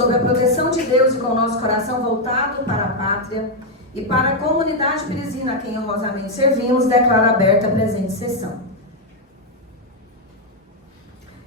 sob a proteção de Deus e com o nosso coração voltado para a pátria e para a comunidade pirizina a quem honrosamente servimos, declaro aberta a presente sessão.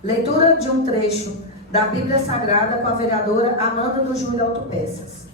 Leitura de um trecho da Bíblia Sagrada com a vereadora Amanda do Júlio Autopeças.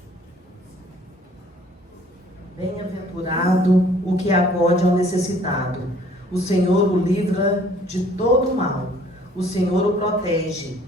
Bem-aventurado o que acode ao necessitado. O Senhor o livra de todo mal. O Senhor o protege.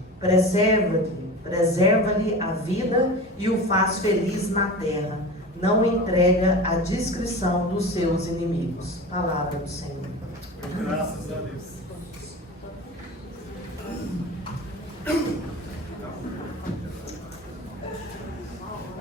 Preserva-lhe a vida e o faz feliz na terra. Não entrega à discrição dos seus inimigos. Palavra do Senhor. Graças a Deus.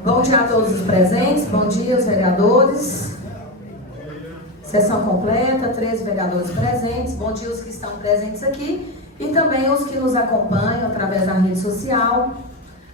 Bom dia a todos os presentes, bom dia aos vereadores. Sessão completa, 13 vereadores presentes. Bom dia aos que estão presentes aqui e também os que nos acompanham através da rede social.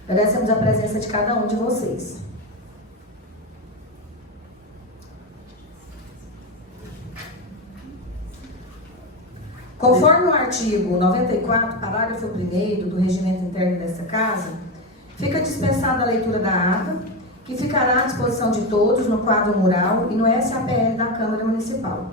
Agradecemos a presença de cada um de vocês. Conforme o artigo 94, parágrafo 1º do Regimento Interno desta Casa, fica dispensada a leitura da ata, que ficará à disposição de todos no quadro mural e no SAPL da Câmara Municipal.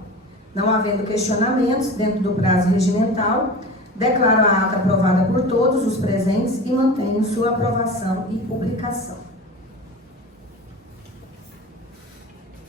Não havendo questionamentos dentro do prazo regimental, declaro a ata aprovada por todos os presentes e mantenho sua aprovação e publicação.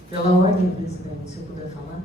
Pela ordem, presidente, se eu puder falar.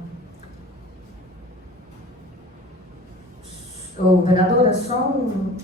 Ô, vereadora, só um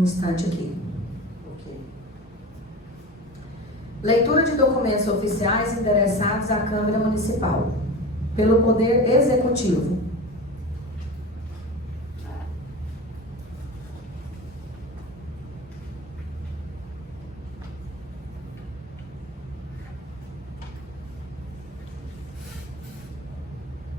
instante aqui. Ok. Leitura de documentos oficiais endereçados à Câmara Municipal, pelo Poder Executivo.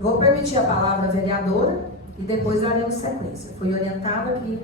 Vou permitir a palavra à vereadora e depois daremos sequência. Fui orientada que,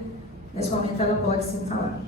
nesse momento, ela pode sim falar.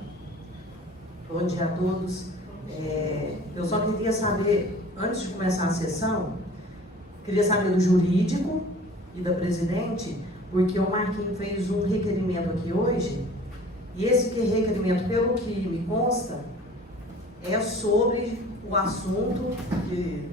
Bom dia a todos. Eu só queria saber, antes de começar a sessão, queria saber do jurídico e da presidente, porque o Marquinhos fez um requerimento aqui hoje, e esse requerimento, pelo que me consta, é sobre o assunto que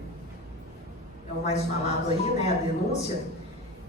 é o mais falado aí, né, a denúncia,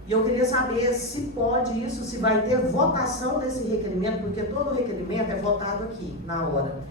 e eu queria saber se pode isso, se vai ter votação desse requerimento, porque todo requerimento é votado aqui, na hora.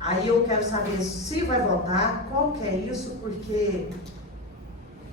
Aí eu quero saber se vai votar, como que é isso, porque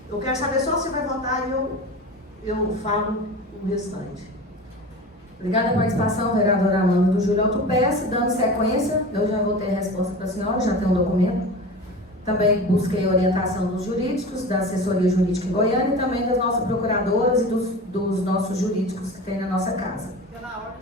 eu quero saber só se vai votar e eu falo o restante. Obrigada pela participação, vereadora Amanda do Júlio Autopeças. Dando sequência, eu já vou ter a resposta para a senhora, já tem um documento. Também busquei a orientação dos jurídicos, da assessoria jurídica em Goiânia e também das nossas procuradoras e dos nossos jurídicos que tem na nossa casa. Pela ordem,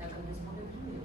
ela respondeu primeiro.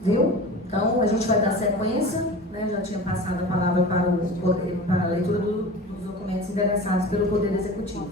Viu? Então, a gente vai dar sequência, né? Já tinha passado a palavra para a leitura dos documentos endereçados pelo Poder Executivo.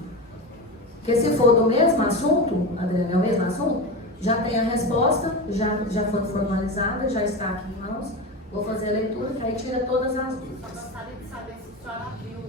Porque se for do mesmo assunto, Adriana, é o mesmo assunto, já tem a resposta, já foi formalizada, já está aqui em mãos. Vou fazer a leitura, que aí tira todas as dúvidas. Eu gostaria de saber se a senhora viu,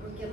porque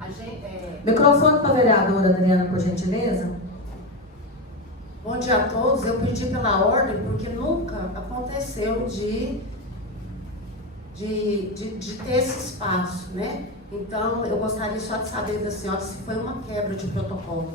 a gente... Microfone para a vereadora Adriana, por gentileza. Bom dia a todos. Eu pedi pela ordem porque nunca aconteceu de ter esse espaço, né? Então, eu gostaria só de saber da senhora se foi uma quebra de protocolo.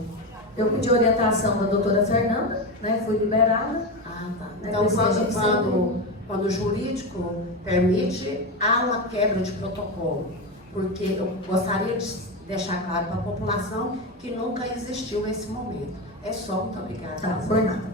Eu pedi orientação da doutora Fernanda, né? Fui liberada. Ah, tá. Né, Então, por quando o jurídico permite, há uma quebra de protocolo. Porque eu gostaria de deixar claro para a população que nunca existiu esse momento. É só, muito obrigada. Tá, por nada.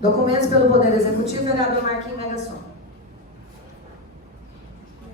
Documentos pelo Poder Executivo, vereador Marquinhos Megasson.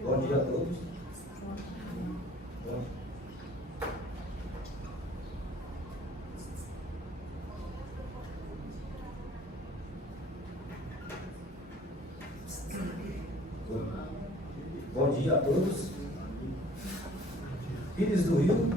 Bom dia a todos. Bom dia a todos. Pires do Rio.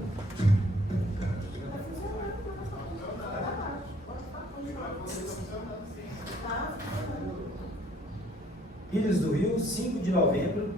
Pires do Rio, 5 de novembro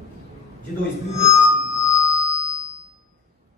de 2025.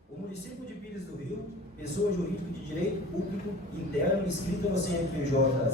O município de Pires do Rio pessoa jurídica de direito público interno inscrita no CNPJ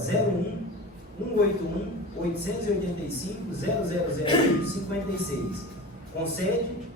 01-181-885-000856, com sede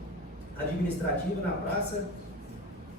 administrativa na Praça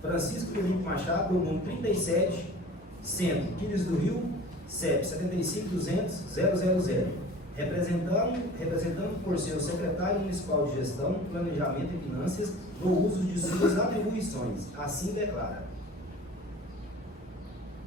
Francisco Felipe Machado, número 37, Centro, Pires do Rio, CEP 75200-000, representando por seu secretário municipal de Gestão, Planejamento e Finanças, no uso de suas atribuições. Assim declara.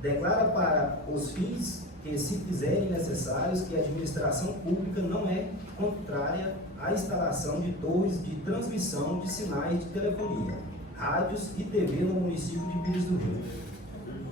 Declara para os fins que se fizerem necessários que a administração pública não é contrária à instalação de torres de transmissão de sinais de telefonia, rádios e TV no município de Pires do Rio.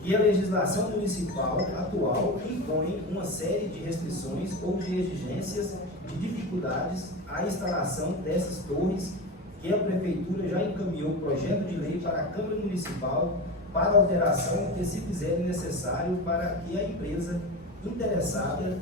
E a legislação municipal atual impõe uma série de restrições ou de exigências de dificuldades à instalação dessas torres, que a Prefeitura já encaminhou o projeto de lei para a Câmara Municipal para alteração que se fizerem necessário para que a empresa interessada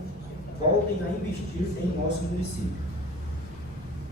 voltem a investir em nosso município.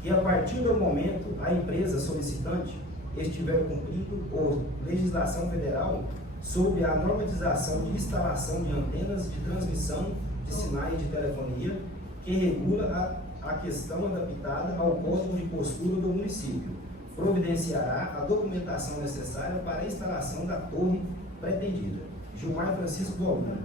E a partir do momento a empresa solicitante estiver cumprindo a legislação federal sobre a normatização de instalação de antenas de transmissão de sinais de telefonia, que regula a questão adaptada ao Código de Postura do município, providenciará a documentação necessária para a instalação da torre pretendida. Gilmar Francisco Boluna,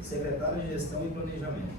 secretário de Gestão e Planejamento.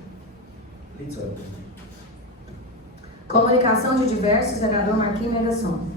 Comunicação de diversos, vereador Marquinhos Mendação.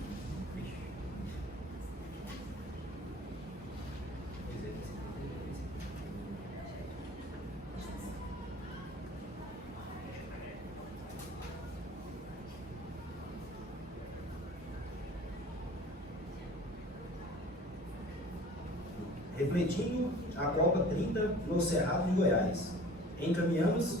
Refletindo a Copa 30 no Cerrado de Goiás, encaminhamos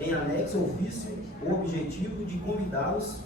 em anexo ofício o objetivo de convidá-los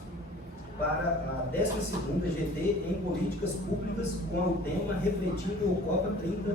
para a 12ª GT em Políticas Públicas com o tema Refletindo o Copa 30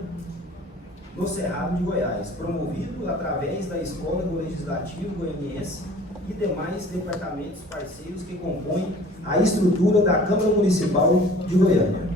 no Cerrado de Goiás, promovido através da Escola do Legislativo Goianiense e demais departamentos parceiros que compõem a estrutura da Câmara Municipal de Goiânia.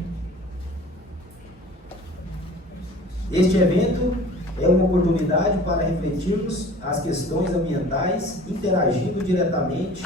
Este evento é uma oportunidade para refletirmos as questões ambientais, interagindo diretamente,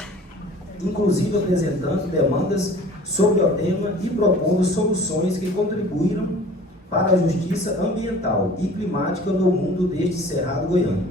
inclusive apresentando demandas sobre o tema e propondo soluções que contribuíram para a justiça ambiental e climática no mundo deste Cerrado goiano,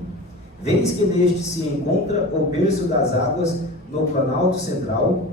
vez que neste se encontra o berço das águas no Planalto Central.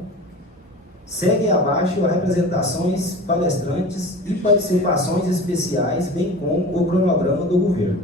Seguem abaixo as representações, palestrantes e participações especiais, bem como o cronograma do governo.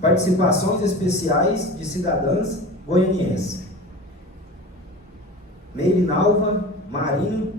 Participações especiais de cidadãs goianienses. Meirinalva Marinho,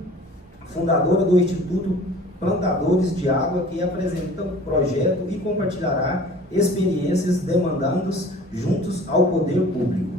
fundadora do Instituto Plantadores de Água, que apresenta o projeto e compartilhará experiências demandadas juntos ao poder público.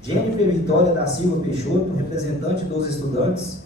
Jennifer Vitória da Silva Peixoto, representante dos estudantes.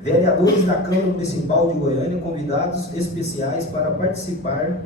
Vereadores da Câmara Municipal de Goiânia, convidados especiais para participar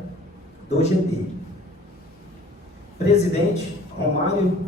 do GT. Presidente Romário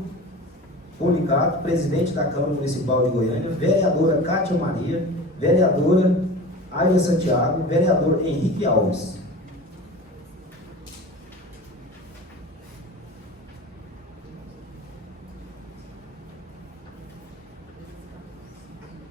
Policato, presidente da Câmara Municipal de Goiânia. Vereadora Cátia Maria, vereadora Aila Santiago, vereador Henrique Alves.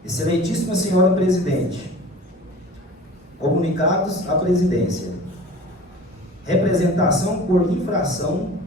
Excelentíssima Senhora Presidente, comunicados à Presidência. Representação por infração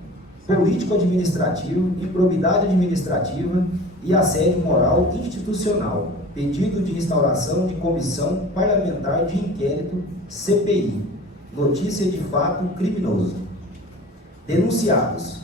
político-administrativo, improbidade administrativa e assédio moral institucional. Pedido de instauração de Comissão Parlamentar de Inquérito, CPI. Notícia de fato criminoso. Denunciados: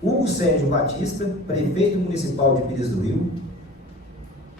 Hugo Sérgio Batista, prefeito municipal de Pires do Rio.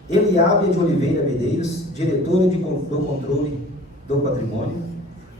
Eliábia de Oliveira Medeiros, diretora do controle do patrimônio.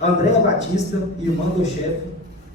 Andréa Batista, irmã do chefe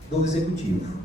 do executivo.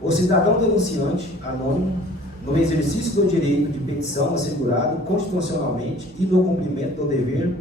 O cidadão denunciante, anônimo, no exercício do direito de petição assegurado constitucionalmente e no cumprimento do dever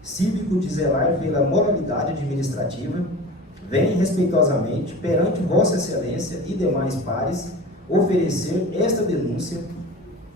cívico de zelar pela moralidade administrativa, vem respeitosamente perante Vossa Excelência e demais pares oferecer esta denúncia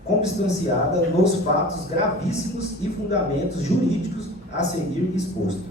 consubstanciada nos fatos gravíssimos e fundamentos jurídicos a seguir exposto.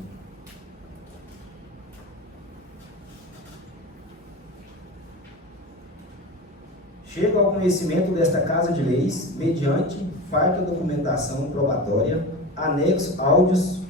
Chego ao conhecimento desta Casa de Leis, mediante farta documentação probatória, anexo áudios,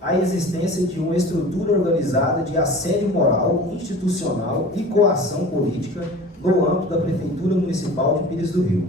a existência de uma estrutura organizada de assédio moral, institucional e coação política no âmbito da Prefeitura Municipal de Pires do Rio.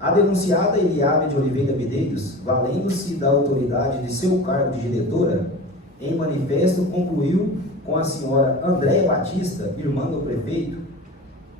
A denunciada Eliábia de Oliveira Medeiros, valendo-se da autoridade de seu cargo de diretora, em manifesto concluiu com a senhora Andréia Batista, irmã do prefeito,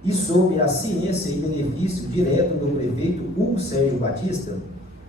e sob a ciência e benefício direto do prefeito Hugo Sérgio Batista,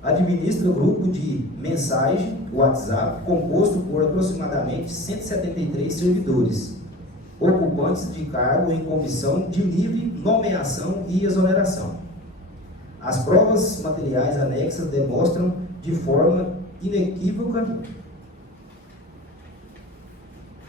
administra grupo de mensagem, WhatsApp, composto por aproximadamente 173 servidores, ocupantes de cargo em comissão de livre nomeação e exoneração. As provas materiais anexas demonstram de forma inequívoca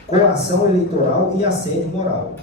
coação eleitoral e assédio moral.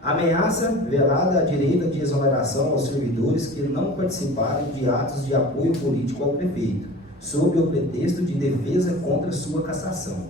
Ameaça velada à direita de exoneração aos servidores que não participaram de atos de apoio político ao prefeito, sob o pretexto de defesa contra sua cassação.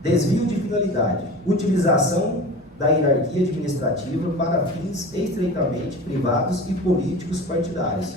Desvio de finalidade, utilização da hierarquia administrativa para fins estreitamente privados e políticos partidários,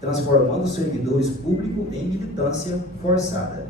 transformando os servidores públicos em militância forçada.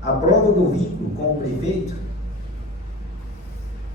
A prova do vínculo com o prefeito.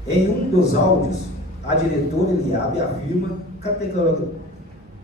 Em um dos áudios, a diretora Eliábia afirma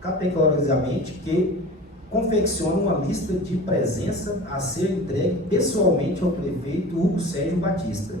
categoricamente que confecciona uma lista de presença a ser entregue pessoalmente ao prefeito Hugo Sérgio Batista.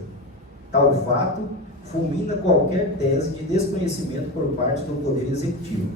Tal fato fulmina qualquer tese de desconhecimento por parte do Poder Executivo,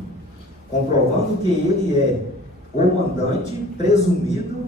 comprovando que ele é o mandante presumido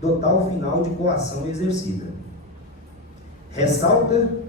do tal final de coação exercida. Ressalta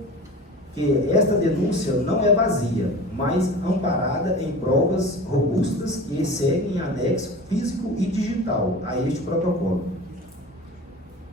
que esta denúncia não é vazia, mas amparada em provas robustas que seguem anexo físico e digital a este protocolo.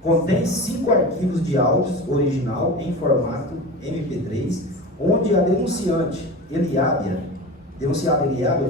Contém 5 arquivos de áudios original em formato MP3, onde a denunciada Eliábia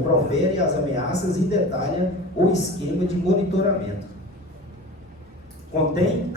profere as ameaças e detalha o esquema de monitoramento. Contém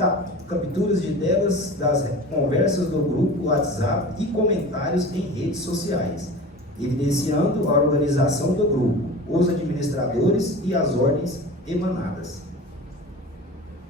capturas de telas das conversas do grupo WhatsApp e comentários em redes sociais, evidenciando a organização do grupo, os administradores e as ordens emanadas.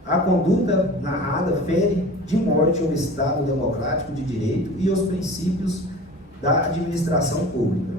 A conduta narrada fere de morte o Estado democrático de direito e os princípios da administração pública,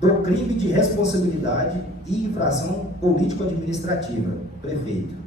do crime de responsabilidade e infração político-administrativa, prefeito.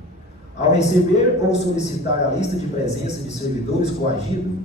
Ao receber ou solicitar a lista de presença de servidores coagidos,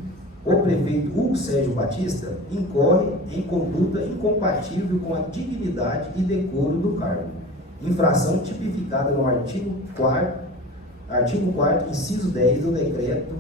o prefeito Hugo Sérgio Batista incorre em conduta incompatível com a dignidade e decoro do cargo, infração tipificada no artigo 4º, inciso 10 do decreto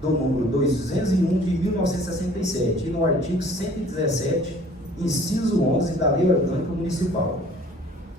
do número 201 de 1967 e no artigo 117, inciso 11 da Lei Orgânica Municipal.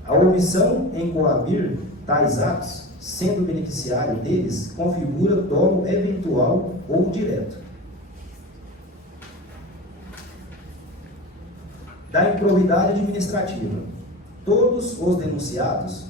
A omissão em coabir tais atos, sendo beneficiário deles, configura dolo eventual ou direto. Da improbidade administrativa. Todos os denunciados,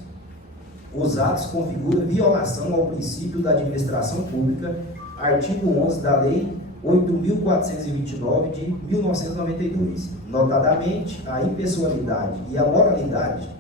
os atos configuram violação ao princípio da administração pública, artigo 11 da Lei 8.429 de 1992, notadamente a impessoalidade e a moralidade.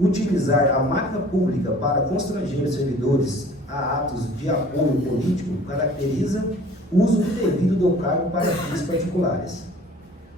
Utilizar a máquina pública para constranger servidores a atos de apoio político caracteriza o uso indevido do cargo para fins particulares.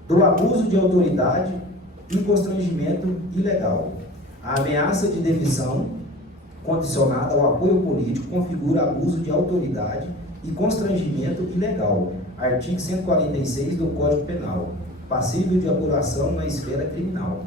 Do abuso de autoridade e constrangimento ilegal. A ameaça de demissão condicionada ao apoio político configura abuso de autoridade e constrangimento ilegal. Artigo 146 do Código Penal, passível de apuração na esfera criminal.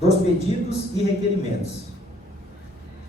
Dos pedidos e requerimentos.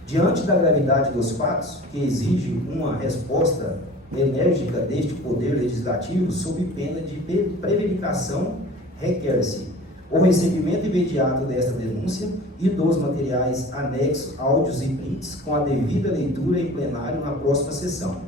Diante da gravidade dos fatos, que exige uma resposta enérgica deste Poder Legislativo, sob pena de prevaricação, requer-se o recebimento imediato desta denúncia e dos materiais anexos, áudios e prints, com a devida leitura em plenário na próxima sessão.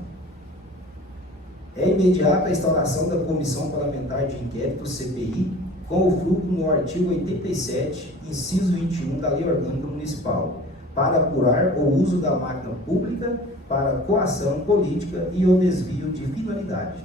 É imediata a instauração da Comissão Parlamentar de Inquérito, CPI, com o fruto no artigo 87, inciso 21 da Lei Orgânica Municipal, para apurar o uso da máquina pública para coação política e o desvio de finalidade.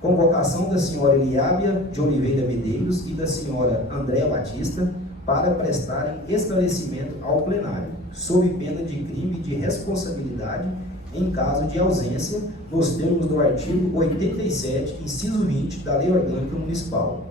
Convocação da senhora Eliábia de Oliveira Medeiros e da senhora Andréa Batista para prestarem esclarecimento ao plenário, sob pena de crime de responsabilidade em caso de ausência, nos termos do artigo 87, inciso 20 da Lei Orgânica Municipal.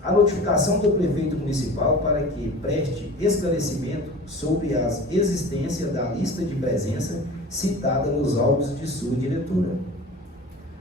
A notificação do prefeito municipal para que preste esclarecimento sobre a existência da lista de presença citada nos autos de sua diretora.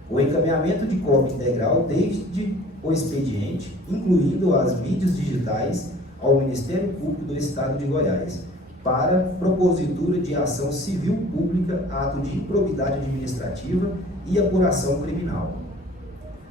O encaminhamento de cópia integral desde o expediente, incluindo as mídias digitais, ao Ministério Público do Estado de Goiás, para propositura de ação civil pública, ato de improbidade administrativa e apuração criminal.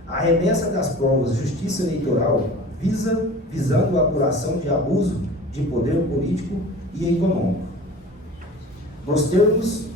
A remessa das provas Justiça Eleitoral visando a apuração de abuso de poder político e econômico. Nos termos,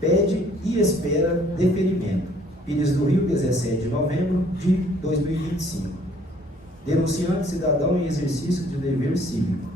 pede e espera deferimento. Pires do Rio, 17 de novembro de 2025. Denunciante cidadão em exercício de dever cívico.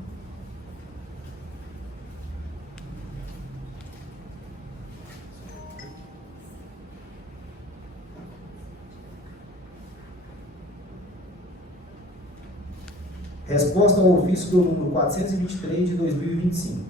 Resposta ao ofício do número 423 de 2025.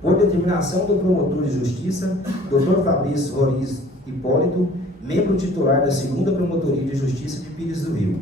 Por determinação do promotor de justiça, Dr. Fabrício Roriz Hipólito, membro titular da 2ª Promotoria de Justiça de Pires do Rio,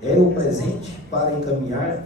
é o presente para encaminhar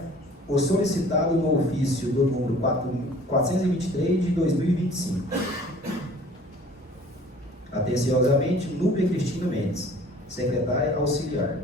o solicitado no ofício do número 423 de 2025. Atenciosamente, Núbia Cristina Mendes, secretária auxiliar.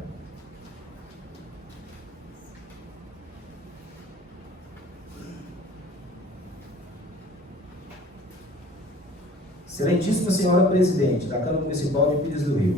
Excelentíssima Senhora Presidente da Câmara Municipal de Pires do Rio.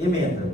Emenda.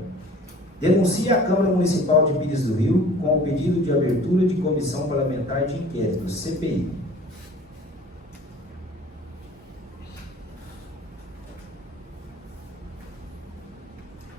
Denuncia a Câmara Municipal de Pires do Rio com o pedido de abertura de Comissão Parlamentar de Inquérito, CPI.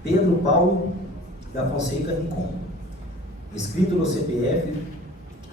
Pedro Paulo da Fonseca Rincon. Escrito no CPF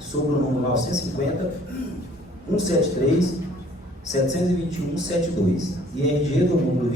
sobre o número 950 173 721-72 e RG do número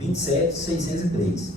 21-27-603.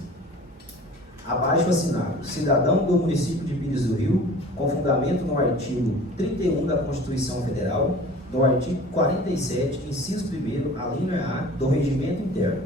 Abaixo assinado, cidadão do município de Pires do Rio, com fundamento no artigo 31 da Constituição Federal, no artigo 47, inciso 1º, a linha A do Regimento Interno.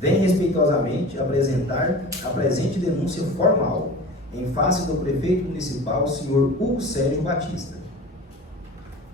Vem respeitosamente apresentar a presente denúncia formal em face do prefeito municipal, senhor Hugo Sérgio Batista,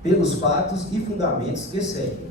pelos fatos e fundamentos que seguem,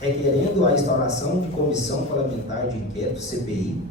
requerendo a instauração de Comissão Parlamentar de Inquérito, CPI,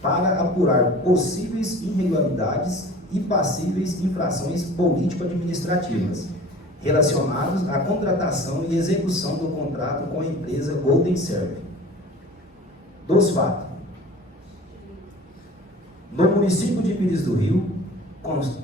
para apurar possíveis irregularidades e passíveis infrações político-administrativas relacionados à contratação e execução do contrato com a empresa Golden Serve. Dos fatos. No município de Pires do Rio,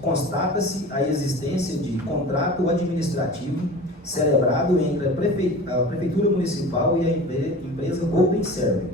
constata-se a existência de contrato administrativo celebrado entre a Prefeitura Municipal e a empresa Golden Serve,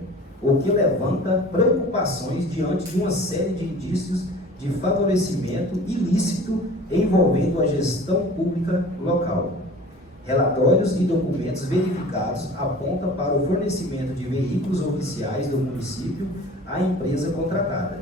o que levanta preocupações diante de uma série de indícios de favorecimento ilícito envolvendo a gestão pública local. Relatórios e documentos verificados apontam para o fornecimento de veículos oficiais do município à empresa contratada,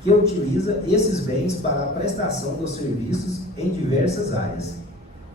que utiliza esses bens para a prestação dos serviços em diversas áreas,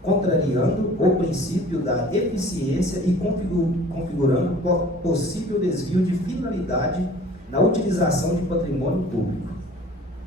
contrariando o princípio da eficiência e configurando possível desvio de finalidade na utilização de patrimônio público.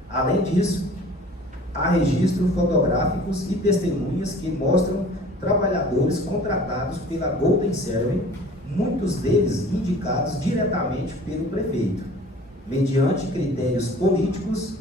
Além disso, há registros fotográficos e testemunhas que mostram trabalhadores contratados pela Golden Serve, muitos deles indicados diretamente pelo prefeito, mediante critérios políticos,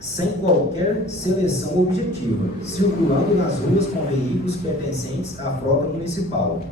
sem qualquer seleção objetiva, circulando nas ruas com veículos pertencentes à frota municipal,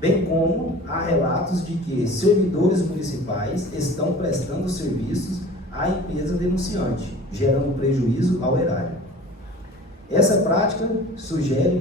bem como há relatos de que servidores municipais estão prestando serviços à empresa denunciante, gerando prejuízo ao erário. Essa prática sugere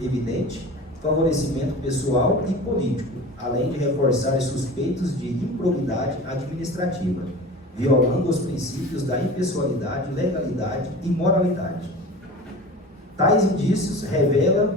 evidente favorecimento pessoal e político, além de reforçar suspeitos de improbidade administrativa, violando os princípios da impessoalidade, legalidade e moralidade. Tais indícios revelam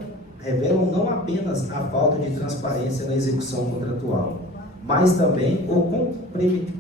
não apenas a falta de transparência na execução contratual, mas também o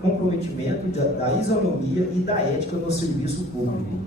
comprometimento da isonomia e da ética no serviço público,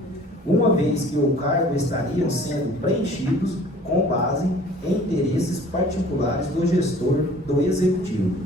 uma vez que o cargo estariam sendo preenchidos com base em interesses particulares do gestor do executivo.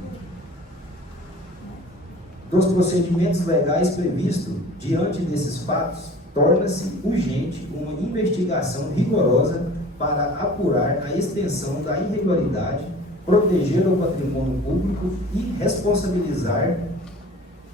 Dos procedimentos legais previstos diante desses fatos, torna-se urgente uma investigação rigorosa para apurar a extensão da irregularidade, proteger o patrimônio público e responsabilizar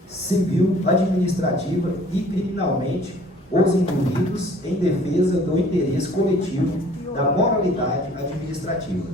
civil, administrativa e criminalmente os indivíduos em defesa do interesse coletivo da moralidade administrativa.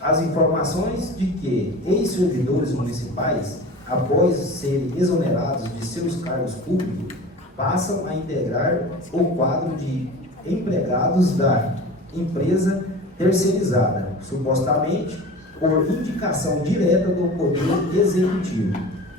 As informações de que ex-servidores municipais, após serem exonerados de seus cargos públicos, passam a integrar o quadro de empregados da empresa terceirizada, supostamente por indicação direta do Poder Executivo,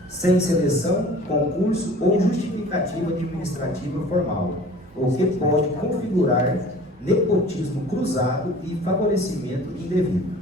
sem seleção, concurso ou justificativa administrativa formal, o que pode configurar nepotismo cruzado e favorecimento indevido.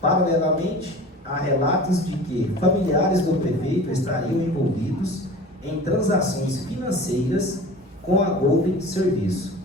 Paralelamente, há relatos de que familiares do prefeito estariam envolvidos em transações financeiras com a Golden Serviço,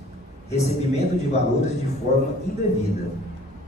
recebimento de valores de forma indevida,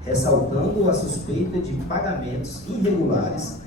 ressaltando a suspeita de pagamentos irregulares,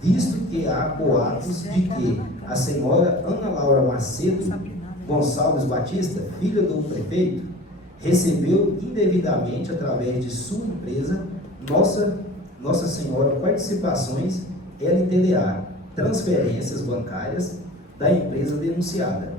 visto que há boatos de que a senhora Ana Laura Macedo Gonçalves Batista, filha do prefeito, recebeu indevidamente, através de sua empresa, Nossa Senhora Participações LTDA, transferências bancárias da empresa denunciada,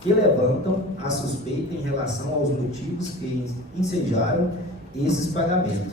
que levantam a suspeita em relação aos motivos que incendiaram esses pagamentos,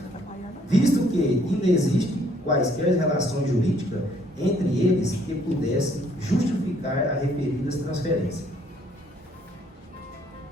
visto que inexiste quaisquer relações jurídicas entre eles que pudessem justificar a referidas transferências.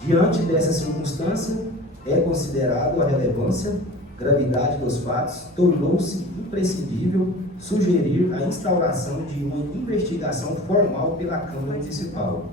Diante dessa circunstância, é considerado a relevância, gravidade dos fatos, tornou-se imprescindível sugerir a instauração de uma investigação formal pela Câmara Municipal,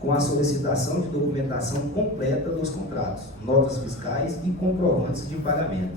com a solicitação de documentação completa dos contratos, notas fiscais e comprovantes de pagamento,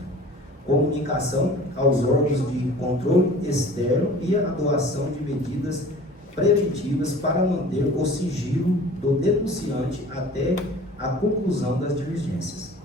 comunicação aos órgãos de controle externo e a doação de medidas preventivas para manter o sigilo do denunciante até a conclusão das diligências.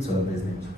Senhora Presidente.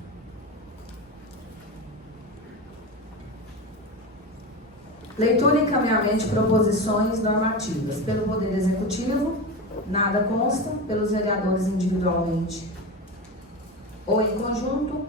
Leitura e encaminhamento de proposições normativas. Pelo Poder Executivo, nada consta. Pelos vereadores individualmente ou em conjunto.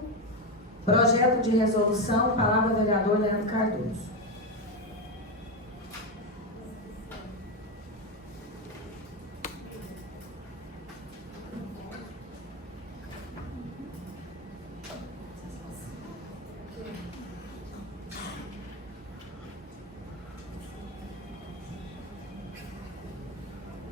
Projeto de resolução, palavra vereador Leandro Cardoso.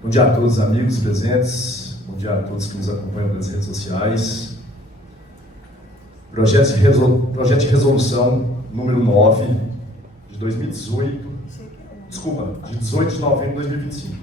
Bom dia a todos os amigos presentes, bom dia a todos que nos acompanham pelas redes sociais. Projeto de resolução número 9 de 2018, de 18 de novembro de 2025.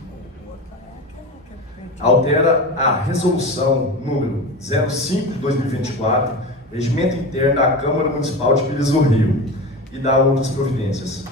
Altera a resolução número 05 de 2024, regimento interno da Câmara Municipal de Pires do Rio, e dá outras providências.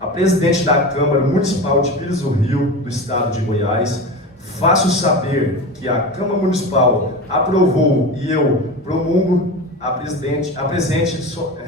A presidente da Câmara Municipal de Pires do Rio, do Estado de Goiás, faço saber que a Câmara Municipal aprovou e eu promulgo a presente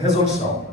resolução.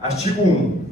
Artigo 1.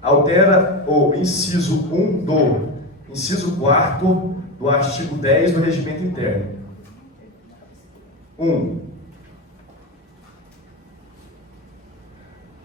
Altera o inciso 1 do inciso 4º do artigo 10 do Regimento Interno. 1.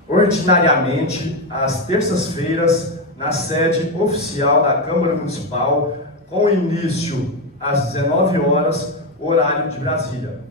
Ordinariamente, às terças-feiras, na sede oficial da Câmara Municipal, com início às 19 horas, horário de Brasília.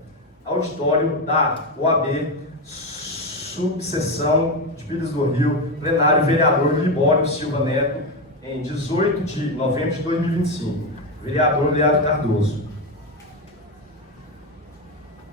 Auditório da OAB, subseção de Pires do Rio, plenário vereador Libório Silva Neto, em 18 de novembro de 2025. Vereador Leandro Cardoso.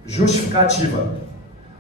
Justificativa.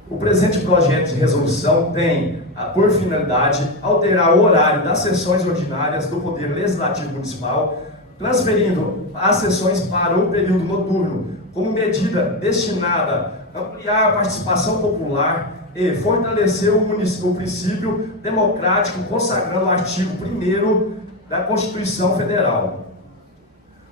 O presente projeto de resolução tem por finalidade alterar o horário das sessões ordinárias do Poder Legislativo Municipal, transferindo as sessões para o período noturno, como medida destinada a ampliar a participação popular e fortalecer o princípio democrático consagrado no artigo 1º da Constituição Federal.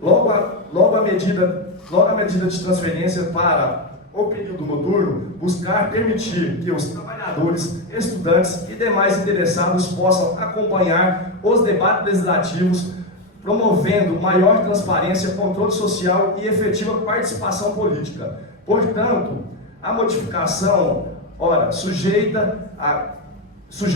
Logo a medida de transferência para o período noturno, buscar permitir que os trabalhadores, estudantes e demais interessados possam acompanhar os debates legislativos, promovendo maior transparência, controle social e efetiva participação política. Portanto, a modificação, sugerida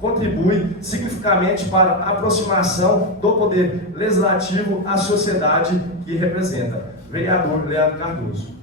contribui significativamente para a aproximação do Poder Legislativo à sociedade que representa. Vereador Leandro Cardoso.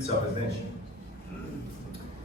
Senhor presidente.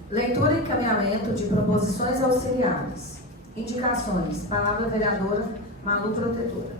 Leitura e encaminhamento de proposições auxiliares. Indicações. Palavra a vereadora Malu Protetora.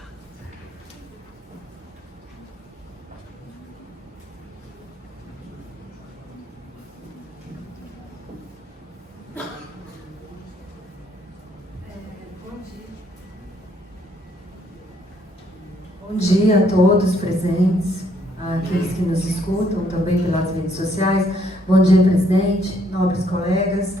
Bom dia a todos presentes, àqueles que nos escutam também pelas redes sociais. Bom dia, presidente, nobres colegas.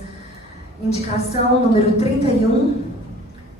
Indicação número 31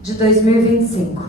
de 2025.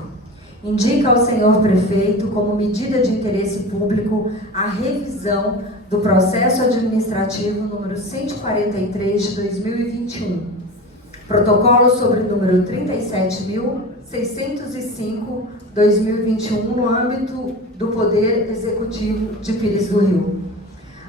Indica ao senhor prefeito, como medida de interesse público, a revisão do processo administrativo número 143 de 2021. Protocolo sobre o número 37.605/2021 no âmbito do Poder Executivo de Pires do Rio.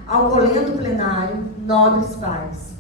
Alcolendo plenário, nobres pares.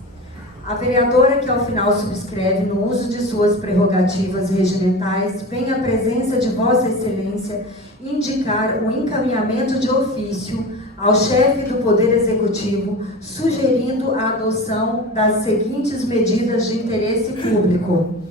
A vereadora que ao final subscreve no uso de suas prerrogativas regimentais vem à presença de Vossa Excelência indicar o encaminhamento de ofício ao chefe do Poder Executivo, sugerindo a adoção das seguintes medidas de interesse público.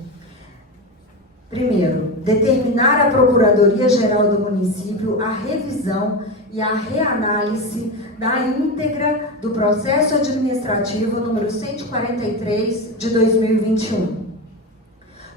Primeiro, determinar à Procuradoria-Geral do Município a revisão e a reanálise da íntegra do processo administrativo número 143 de 2021.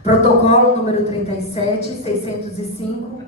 Protocolo número 37.605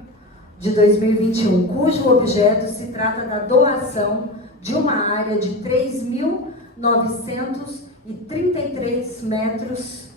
de 2021, cujo objeto se trata da doação de uma área de 3.933 metros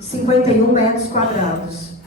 51 metros quadrados.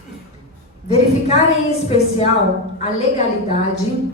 Verificar em especial a legalidade,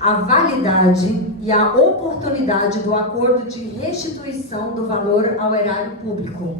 a validade e a oportunidade do acordo de restituição do valor ao erário público,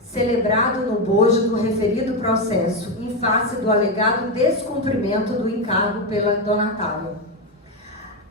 celebrado no bojo do referido processo, em face do alegado descumprimento do encargo pela donatária.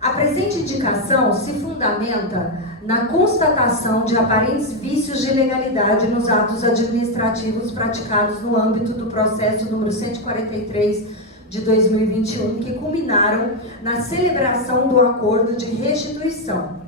A presente indicação se fundamenta na constatação de aparentes vícios de ilegalidade nos atos administrativos praticados no âmbito do processo número 143 de 2021, que culminaram na celebração do acordo de restituição.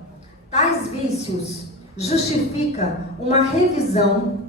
Tais vícios justificam uma revisão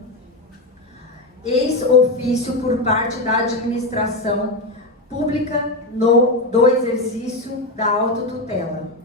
ex ofício por parte da administração pública do exercício da autotutela.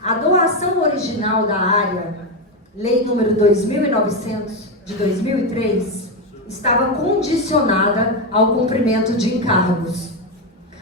A doação original da área, Lei número 2.900 de 2003, estava condicionada ao cumprimento de encargos.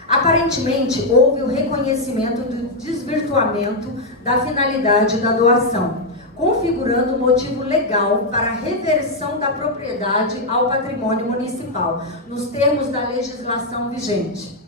Aparentemente, houve o reconhecimento do desvirtuamento da finalidade da doação, configurando motivo legal para a reversão da propriedade ao patrimônio municipal, nos termos da legislação vigente.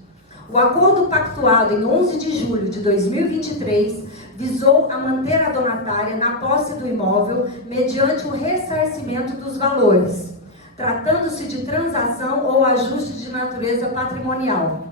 O acordo pactuado em 11 de julho de 2023 visou a manter a donatária na posse do imóvel mediante o ressarcimento dos valores, tratando-se de transação ou ajuste de natureza patrimonial.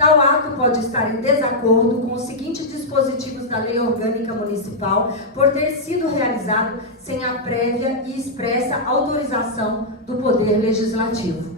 Tal ato pode estar em desacordo com os seguintes dispositivos da Lei Orgânica Municipal por ter sido realizado sem a prévia e expressa autorização do Poder Legislativo.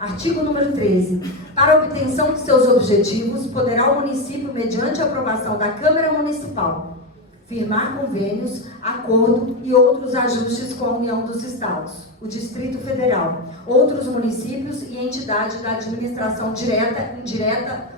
Artigo número 13. Para obtenção de seus objetivos, poderá o município, mediante aprovação da Câmara Municipal, firmar convênios, acordo e outros ajustes com a União dos Estados, o Distrito Federal, outros municípios e entidades da administração direta, indireta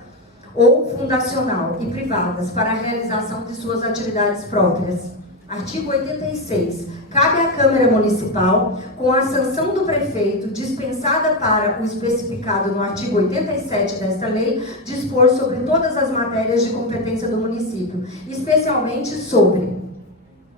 ou fundacional e privadas para a realização de suas atividades próprias. Artigo 86. Cabe à Câmara Municipal, com a sanção do prefeito, dispensada para o especificado no artigo 87 desta lei, dispor sobre todas as matérias de competência do município, especialmente sobre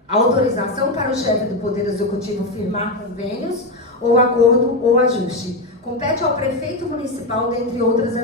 a autorização para o chefe do Poder Executivo firmar convênios ou acordo ou ajuste. Compete ao prefeito municipal, dentre outras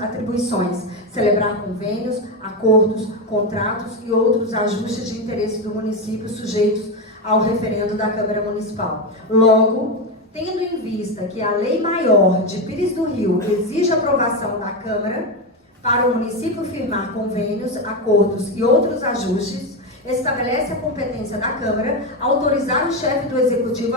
atribuições, celebrar convênios, acordos, contratos e outros ajustes de interesse do município sujeitos ao referendo da Câmara Municipal. Logo, tendo em vista que a Lei Maior de Pires do Rio exige aprovação da Câmara para o município firmar convênios, acordos e outros ajustes, estabelece a competência da Câmara autorizar o chefe do Executivo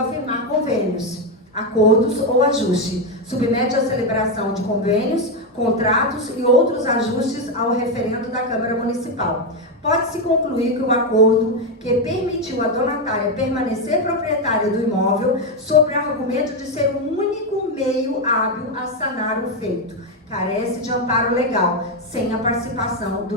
a firmar convênios, acordos ou ajuste, submete a celebração de convênios, contratos e outros ajustes ao referendo da Câmara Municipal. Pode-se concluir que o acordo que permitiu a donatária permanecer proprietária do imóvel, sob argumento de ser o único meio hábil a sanar o feito, carece de amparo legal, sem a participação do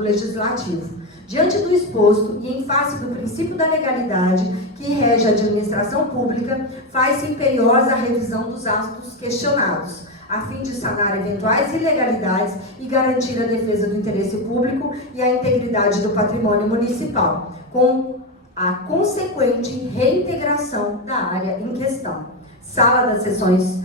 Legislativo. Diante do exposto e em face do princípio da legalidade que rege a administração pública, faz-se imperiosa a revisão dos atos questionados, a fim de sanar eventuais ilegalidades e garantir a defesa do interesse público e a integridade do patrimônio municipal, com a consequente reintegração da área em questão. Sala das Sessões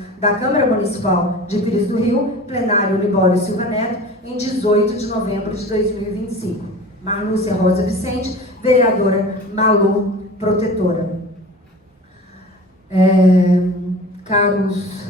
da Câmara Municipal de Pires do Rio, plenário Libório Silva Neto, em 18 de novembro de 2025. Marlúcia Rosa Vicente, vereadora Malu, protetora. Caros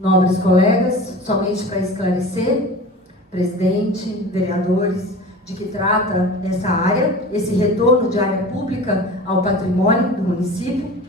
nobres colegas, somente para esclarecer, presidente, vereadores, de que trata essa área, esse retorno de área pública ao patrimônio do município,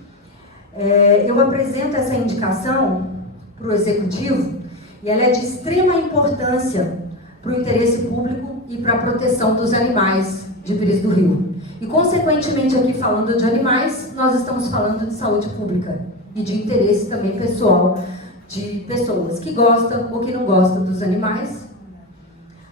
eu apresento essa indicação para o Executivo e ela é de extrema importância para o interesse público e para a proteção dos animais de Pires do Rio. E, consequentemente, aqui falando de animais, nós estamos falando de saúde pública e de interesse também pessoal de pessoas que gostam ou que não gostam dos animais.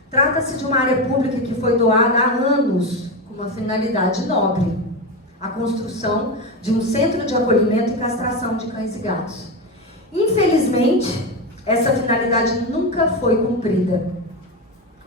Trata-se de uma área pública que foi doada há anos com uma finalidade nobre, a construção de um centro de acolhimento e castração de cães e gatos. Infelizmente, essa finalidade nunca foi cumprida.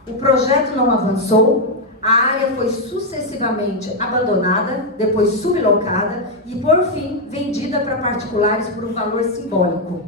O projeto não avançou, a área foi sucessivamente abandonada, depois sublocada e, por fim, vendida para particulares por um valor simbólico.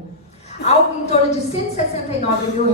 Algo em torno de R$169 mil,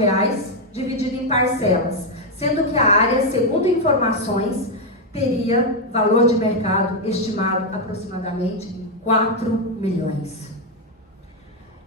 dividido em parcelas, sendo que a área, segundo informações, teria valor de mercado estimado aproximadamente em 4 milhões.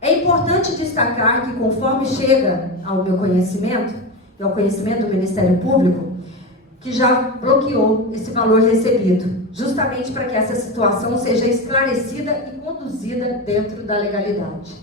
É importante destacar que, conforme chega ao meu conhecimento, e ao conhecimento do Ministério Público, que já bloqueou esse valor recebido, justamente para que essa situação seja esclarecida e conduzida dentro da legalidade.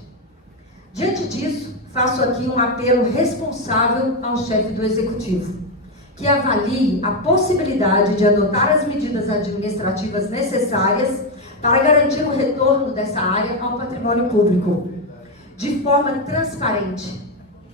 Diante disso, faço aqui um apelo responsável ao chefe do Executivo, que avalie a possibilidade de adotar as medidas administrativas necessárias para garantir o retorno dessa área ao patrimônio público, de forma transparente,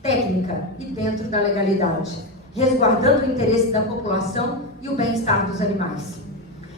técnica e dentro da legalidade, resguardando o interesse da população e o bem-estar dos animais.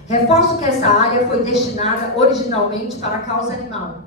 Reforço que essa área foi destinada originalmente para a causa animal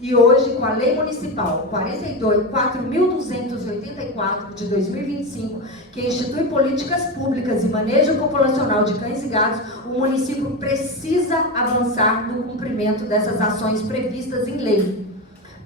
e hoje, com a Lei Municipal 4.284 de 2025, que institui políticas públicas e manejo populacional de cães e gatos, o município precisa avançar no cumprimento dessas ações previstas em lei.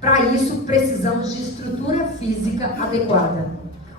Para isso, precisamos de estrutura física adequada.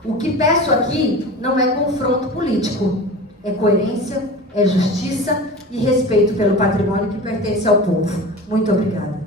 O que peço aqui não é confronto político, é coerência, é justiça e respeito pelo patrimônio que pertence ao povo. Muito obrigada.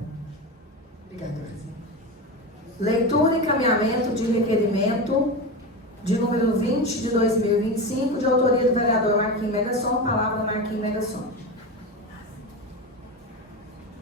Obrigada, presidente. Leitura e encaminhamento de requerimento de número 20 de 2025, de autoria do vereador Marquinhos Megasson. Palavra Marquinhos Megasson.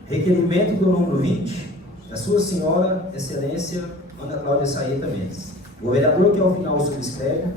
Requerimento do número 20, da Sua Senhora Excelência Ana Cláudia Saeta Mendes. O vereador que ao final subscreve,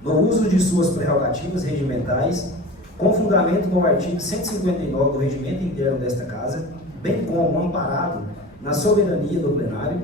no uso de suas prerrogativas regimentais, com fundamento no artigo 159 do Regimento Interno desta Casa, bem como amparado na soberania do plenário,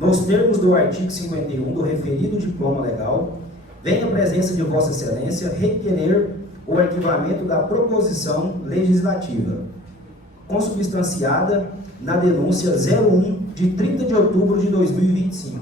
nos termos do artigo 51 do referido diploma legal, vem à presença de Vossa Excelência requerer o arquivamento da proposição legislativa, consubstanciada na denúncia 01 de 30 de outubro de 2025,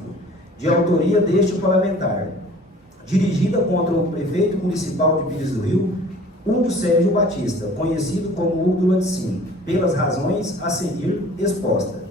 de autoria deste parlamentar, dirigida contra o prefeito municipal de Pires do Rio, Hugo Sérgio Batista, conhecido como Hugo do Laticínio, pelas razões a seguir exposta.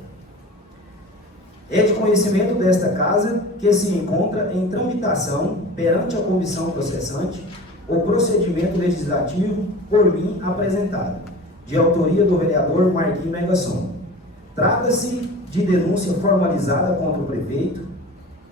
É de conhecimento desta Casa que se encontra em tramitação perante a comissão processante o procedimento legislativo por mim apresentado, de autoria do vereador Marquinhos Megasson. Trata-se de denúncia formalizada contra o prefeito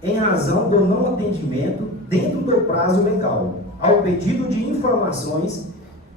em razão do não atendimento dentro do prazo legal ao pedido de informações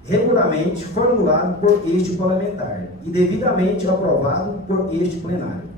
regularmente formulado por este parlamentar e devidamente aprovado por este plenário.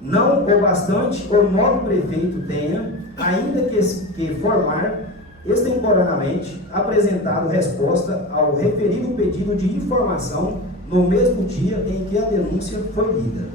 Não o bastante, o novo prefeito tenha, ainda que formar extemporaneamente, apresentado resposta ao referido pedido de informação no mesmo dia em que a denúncia foi lida.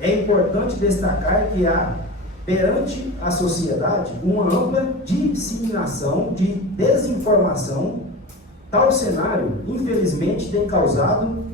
É importante destacar que há, perante a sociedade, uma ampla disseminação de desinformação. Tal cenário, infelizmente, tem causado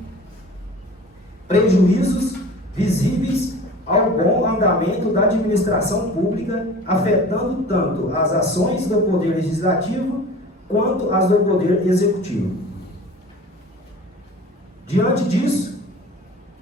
prejuízos visíveis ao bom andamento da administração pública, afetando tanto as ações do Poder Legislativo quanto as do Poder Executivo. Diante disso,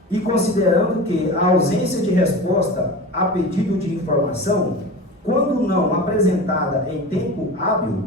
e considerando que a ausência de resposta a pedido de informação, quando não apresentada em tempo hábil,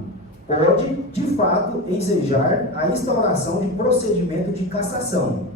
pode, de fato, ensejar a instauração de procedimento de cassação.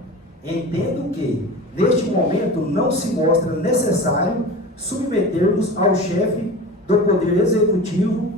Entendo que, neste momento, não se mostra necessário submetermos ao chefe do Poder Executivo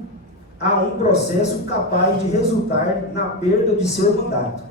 a um processo capaz de resultar na perda de seu mandato.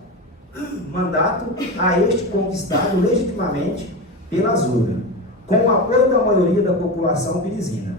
Mandato a este conquistado legitimamente pelas urnas, com o apoio da maioria da população pirizina.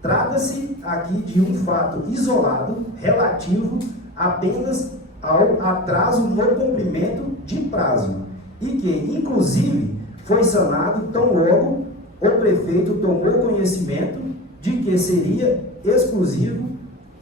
Trata-se aqui de um fato isolado, relativo apenas ao atraso no cumprimento de prazo, e que, inclusive, foi sanado tão logo o prefeito tomou conhecimento de que seria exclusivo,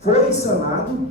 foi sanado,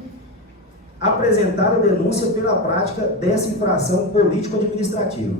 apresentar a denúncia pela prática dessa infração político-administrativa.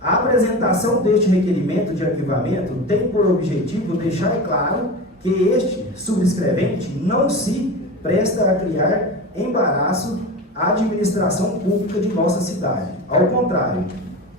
A apresentação deste requerimento de arquivamento tem por objetivo deixar claro que este subscrevente não se presta a criar embaraço à administração pública de nossa cidade. Ao contrário,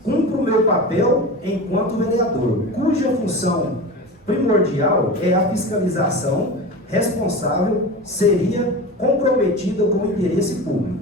cumpro o meu papel enquanto vereador, cuja função primordial é a fiscalização responsável seria comprometida com o interesse público.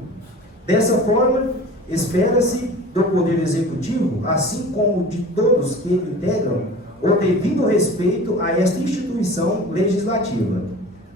Dessa forma, espera-se do Poder Executivo, assim como de todos que integram, o devido respeito a esta instituição legislativa.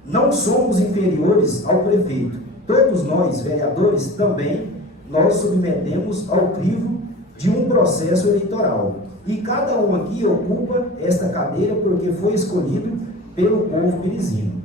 Não somos inferiores ao prefeito. Todos nós, vereadores, também nós submetemos ao crivo de um processo eleitoral. E cada um aqui ocupa esta cadeira porque foi escolhido pelo povo pirizino.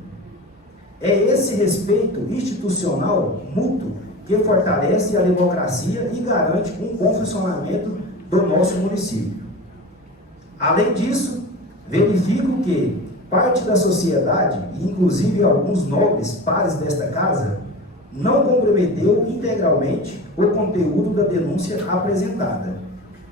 É esse respeito institucional mútuo que fortalece a democracia e garante um bom funcionamento do nosso município. Além disso, verifico que parte da sociedade, inclusive alguns nobres pares desta casa, não compreendeu integralmente o conteúdo da denúncia apresentada.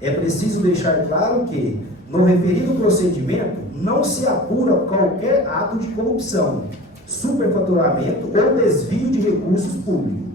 É preciso deixar claro que, no referido procedimento, não se apura qualquer ato de corrupção, superfaturamento ou desvio de recursos públicos.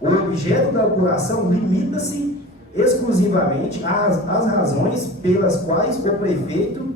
O objeto da apuração limita-se exclusivamente às razões pelas quais o prefeito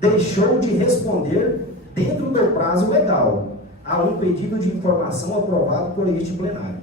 deixou de responder dentro do prazo legal a um pedido de informação aprovado por este plenário.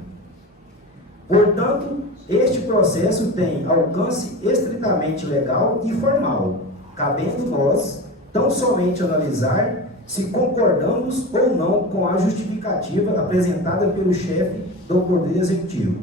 Portanto, este processo tem alcance estritamente legal e formal, cabendo nós tão somente analisar se concordamos ou não com a justificativa apresentada pelo chefe do Poder Executivo,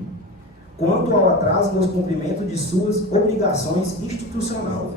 quanto ao atraso no cumprimento de suas obrigações institucionais.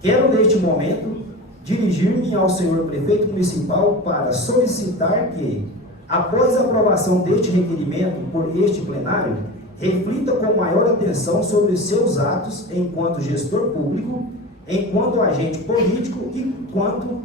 Quero, neste momento, dirigir-me ao senhor prefeito municipal para solicitar que, após a aprovação deste requerimento por este plenário, reflita com maior atenção sobre seus atos enquanto gestor público, enquanto agente político e enquanto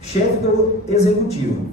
chefe do executivo.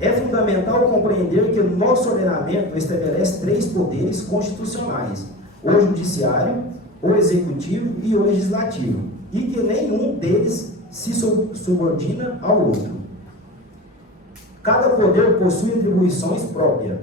É fundamental compreender que o nosso ordenamento estabelece 3 poderes constitucionais: o judiciário, o executivo e o legislativo, e que nenhum deles se subordina ao outro. Cada poder possui atribuições próprias,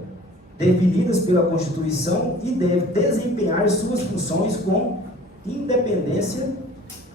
definidas pela Constituição, e deve desempenhar suas funções com independência,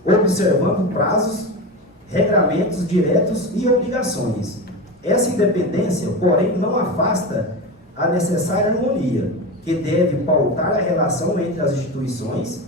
observando prazos, regramentos diretos e obrigações. Essa independência, porém, não afasta a necessária harmonia, que deve pautar a relação entre as instituições.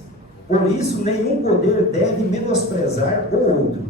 Por isso, nenhum poder deve menosprezar o outro,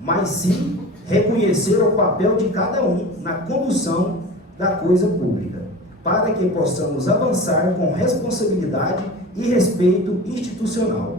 mas sim reconhecer o papel de cada um na condução da coisa pública, para que possamos avançar com responsabilidade e respeito institucional.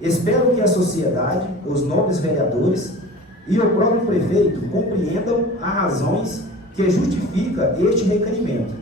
Espero que a sociedade, os nobres vereadores e o próprio prefeito compreendam as razões que justificam este requerimento.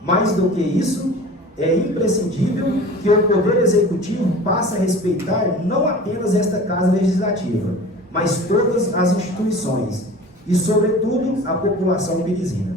Mais do que isso, é imprescindível que o Poder Executivo passe a respeitar não apenas esta Casa Legislativa, mas todas as instituições e, sobretudo, a população pirizina.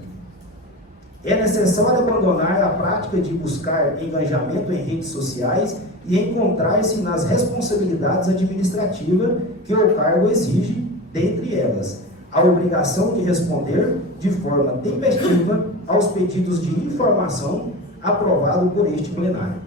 É necessário abandonar a prática de buscar engajamento em redes sociais e encontrar-se nas responsabilidades administrativas que o cargo exige, dentre elas, a obrigação de responder de forma tempestiva aos pedidos de informação aprovados por este plenário.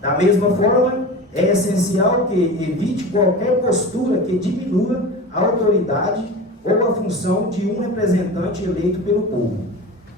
Da mesma forma, é essencial que evite qualquer postura que diminua a autoridade ou a função de um representante eleito pelo povo,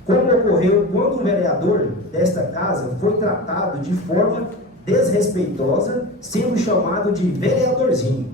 como ocorreu quando um vereador desta casa foi tratado de forma desrespeitosa, sendo chamado de vereadorzinho.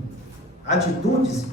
Atitudes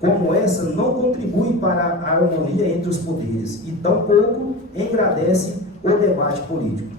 como essa não contribuem para a harmonia entre os poderes e tampouco engrandecem o debate político.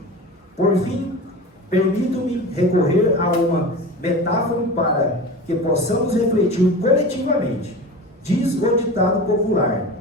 Por fim, permito-me recorrer a uma metáfora para que possamos refletir coletivamente. Diz o ditado popular: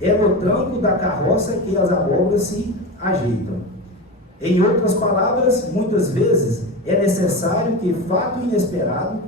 é no tranco da carroça que as abóboras se ajeitam. Em outras palavras, muitas vezes é necessário que fato inesperado,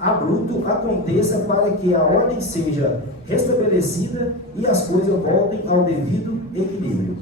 abrupto, aconteça para que a ordem seja restabelecida e as coisas voltem ao devido equilíbrio.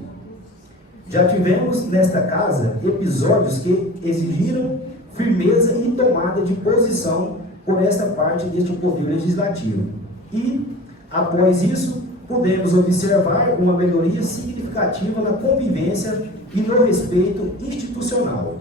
Já tivemos nesta casa episódios que exigiram firmeza e tomada de posição por esta parte deste poder legislativo. E, após isso, podemos observar uma melhoria significativa na convivência e no respeito institucional.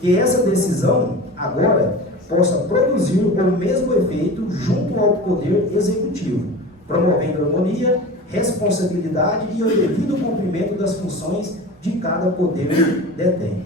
Que essa decisão, agora, possa produzir o mesmo efeito junto ao Poder Executivo, promovendo harmonia, responsabilidade e o devido cumprimento das funções de cada poder detém.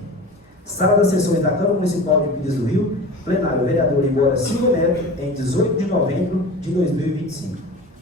Sala das Sessões da Câmara Municipal de Pires do Rio, plenário vereador Libório Silva Neto, em 18 de novembro de 2025.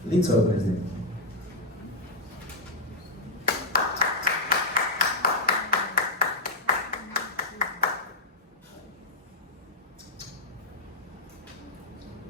Lido, senhor presidente.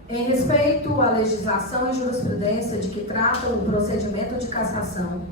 Em respeito à legislação e jurisprudência de que trata o procedimento de cassação,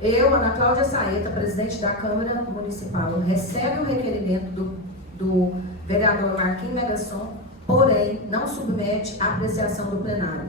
eu, Ana Cláudia Saeta, presidente da Câmara Municipal, recebo o requerimento do vereador Marquinhos Megasson, porém não submete à apreciação do plenário,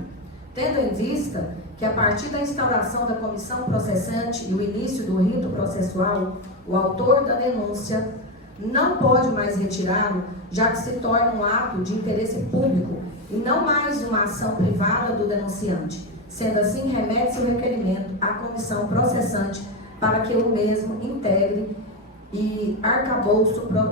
tendo em vista que, a partir da instauração da comissão processante e o início do rito processual, o autor da denúncia não pode mais retirá-lo, já que se torna um ato de interesse público e não mais uma ação privada do denunciante. Sendo assim, remete-se o requerimento à comissão processante para que o mesmo integre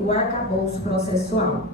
o arcabouço processual.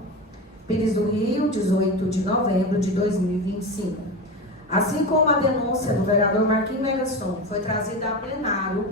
Pires do Rio, 18 de novembro de 2025. Assim como a denúncia do vereador Marquinhos Megasson foi trazida a plenário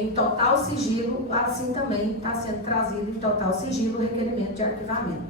em total sigilo, assim também está sendo trazido em total sigilo o requerimento de arquivamento.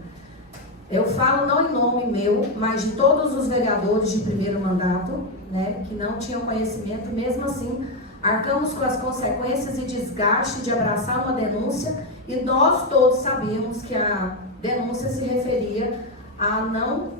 Eu falo não em nome meu, mas de todos os vereadores de primeiro mandato, né, que não tinham conhecimento, mesmo assim, arcamos com as consequências e desgaste de abraçar uma denúncia, e nós todos sabíamos que a denúncia se referia à não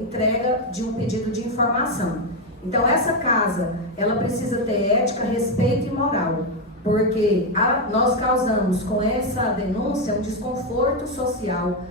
entrega de um pedido de informação. Então, essa casa, ela precisa ter ética, respeito e moral, porque nós causamos com essa denúncia um desconforto social,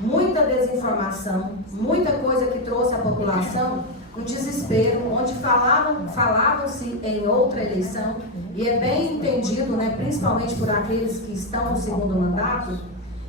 muita desinformação, muita coisa que trouxe à população um desespero, onde falavam-se em outra eleição, e é bem entendido, né, principalmente por aqueles que estão no segundo mandato,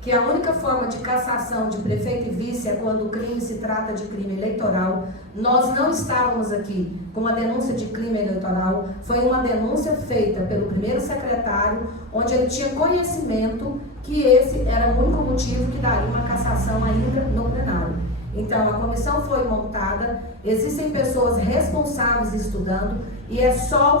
que a única forma de cassação de prefeito e vice é quando o crime se trata de crime eleitoral. Nós não estávamos aqui com uma denúncia de crime eleitoral, foi uma denúncia feita pelo primeiro secretário, onde ele tinha conhecimento que esse era o único motivo que daria uma cassação ainda no plenário. Então, a comissão foi montada, existem pessoas responsáveis estudando, e é só o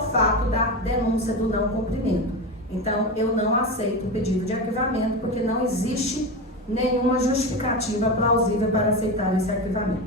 fato da denúncia do não cumprimento. Então, eu não aceito o pedido de arquivamento, porque não existe nenhuma justificativa plausível para aceitar esse arquivamento.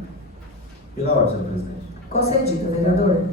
Pela ordem, senhor presidente. Concedido, vereador.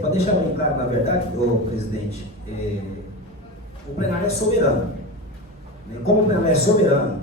Para deixar bem claro, na verdade, presidente, o plenário é soberano. Como o plenário é soberano,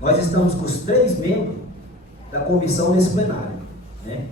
nós estamos com os 3 membros da comissão nesse plenário, né?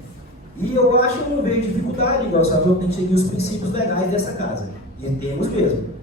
E eu acho que não vejo dificuldade, igual o senador tem que seguir os princípios legais dessa casa, e temos mesmo.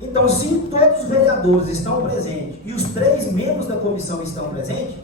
Então, se todos os vereadores estão presentes e os 3 membros da comissão estão presentes,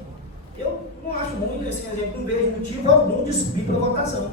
eu não acho ruim, assim, a gente não vejo motivo algum de subir para a votação,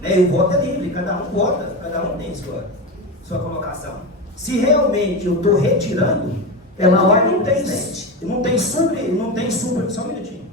né? E o voto é livre, cada um vota, cada um tem sua colocação. Se realmente eu estou retirando, Pela ordem, não tem só um minutinho.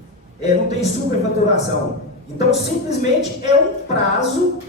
Não tem superfaturação. Então, simplesmente é um prazo,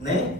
né,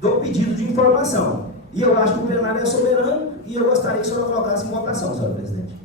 do pedido de informação. E eu acho que o plenário é soberano, e eu gostaria que o senhor colocasse em votação, senhor presidente.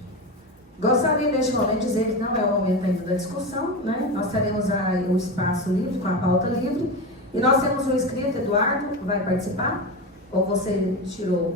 Gostaria neste momento de dizer que não é o momento ainda da discussão, né? Nós teremos o espaço livre, com a pauta livre, e nós temos um inscrito, Eduardo, que vai participar? Ou você tirou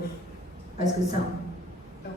a inscrição?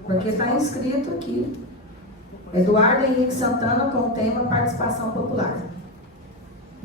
Porque está inscrito aqui, Eduardo Henrique Santana, com o tema Participação Popular.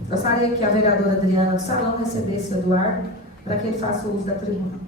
Gostaria que a vereadora Adriana do Salão recebesse o Eduardo, para que ele faça o uso da tribuna.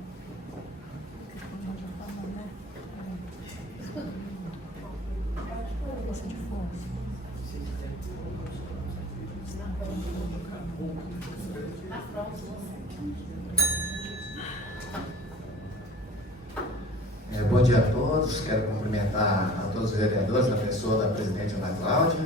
Bom dia a todos, quero cumprimentar a todos os vereadores, na pessoa da presidente Ana Cláudia.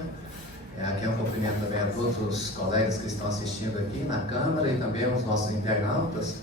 Aqui é um cumprimento também a todos os colegas que estão assistindo aqui na Câmara e também os nossos internautas.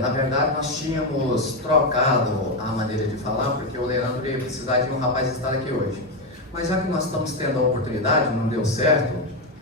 Na verdade, nós tínhamos trocado a maneira de falar, porque o Leandro ia precisar de um rapaz estar aqui hoje. Mas já que nós estamos tendo a oportunidade, não deu certo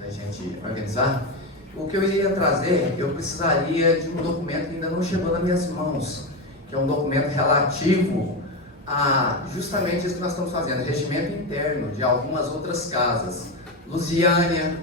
a gente organizar, o que eu iria trazer, eu precisaria de um documento que ainda não chegou nas minhas mãos, que é um documento relativo a justamente isso que nós estamos fazendo, regimento interno de algumas outras casas, Lusiânia,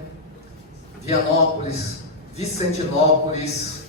Vianópolis, Vicentinópolis,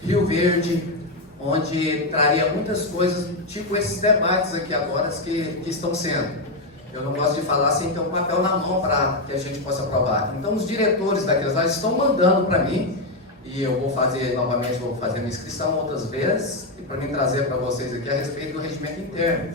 Rio Verde, onde traria muitas coisas, tipo esses debates aqui agora que estão sendo. Eu não gosto de falar sem ter um papel na mão para que a gente possa aprovar. Então, os diretores daquelas áreas estão mandando para mim, e eu vou fazer novamente, vou fazer uma inscrição outras vezes, e para mim trazer para vocês aqui a respeito do regimento interno.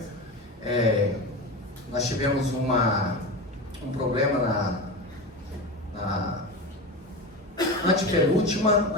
Nós tivemos um problema na antepenúltima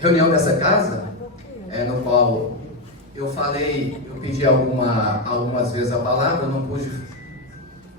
reunião dessa casa, no qual eu pedi algumas vezes a palavra, eu não pude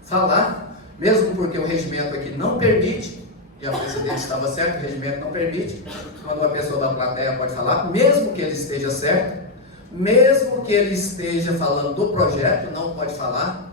falar, mesmo porque o regimento aqui não permite, e a presidente estava certa, o regimento não permite, quando uma pessoa da plateia pode falar, mesmo que ele esteja certo, mesmo que ele esteja falando do projeto, não pode falar.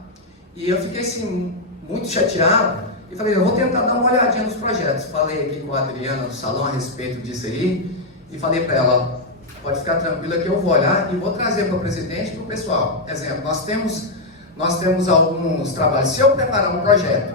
E eu fiquei assim, muito chateado, e falei, eu vou tentar dar uma olhadinha nos projetos. Falei aqui com a Adriana no salão a respeito disso aí, e falei para ela, pode ficar tranquila que eu vou olhar e vou trazer para o presidente e para o pessoal. Exemplo, nós temos alguns trabalhos. Se eu preparar um projeto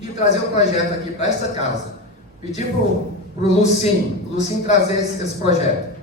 e trazer o projeto aqui para essa casa, pedir para o para o Lucim trazer esse projeto.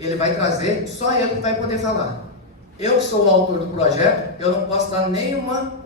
Ele vai trazer, só ele que vai poder falar. Eu que sou o autor do projeto, eu não posso dar nenhuma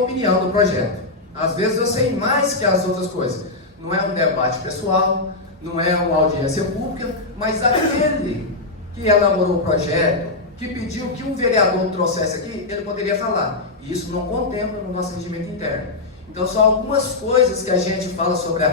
opinião do projeto. Às vezes eu sei mais que as outras coisas. Não é um debate pessoal, não é uma audiência pública, mas aquele que elaborou o projeto, que pediu que um vereador trouxesse aqui, ele poderia falar. E isso não contempla no nosso regimento interno. Então, são algumas coisas que a gente fala sobre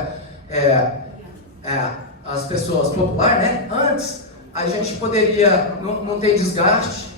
as pessoas populares, né? Antes, a gente poderia, não tem desgaste,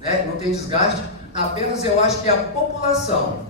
né? Não tem desgaste, apenas eu acho que a população,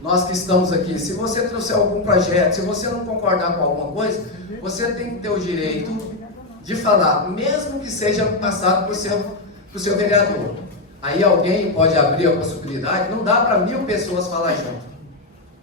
nós que estamos aqui, se você trouxer algum projeto, se você não concordar com alguma coisa, você tem que ter o direito de falar, mesmo que seja passado para o seu vereador. Aí alguém pode abrir a possibilidade, não dá para 1000 pessoas falar junto,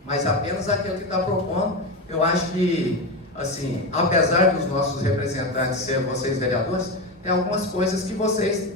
mas apenas aquele que está propondo. Eu acho que, assim, apesar dos nossos representantes serem vocês vereadores, tem algumas coisas que vocês,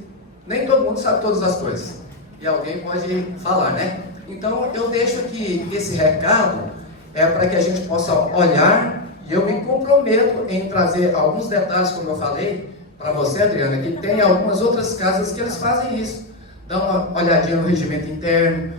nem todo mundo sabe todas as coisas, e alguém pode falar, né? Então eu deixo aqui esse recado, para que a gente possa olhar, e eu me comprometo em trazer alguns detalhes, como eu falei para você, Adriana, que tem algumas outras casas que eles fazem isso, dão uma olhadinha no regimento interno,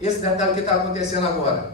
esse detalhe que está acontecendo agora.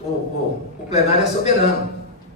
O plenário é soberano.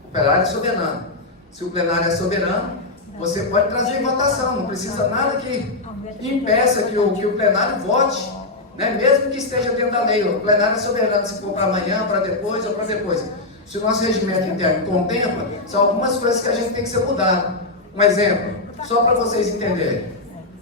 O plenário é soberano. Se o plenário é soberano, você pode trazer em votação. Não precisa nada que impeça que o plenário vote, né? Mesmo que esteja dentro da lei. O plenário é soberano, se for para amanhã, para depois ou para depois. Se o nosso regimento interno contempla, são algumas coisas que a gente tem que ser mudado. Um exemplo, só para vocês entenderem.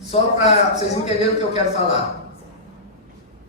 Só para vocês entenderem o que eu quero falar.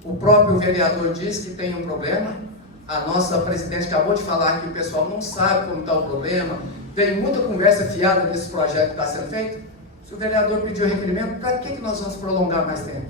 O próprio vereador disse que tem um problema. A nossa presidente acabou de falar que o pessoal não sabe como está o problema. Tem muita conversa fiada desse projeto que está sendo feito. Se o vereador pediu requerimento, para que nós vamos prolongar mais tempo?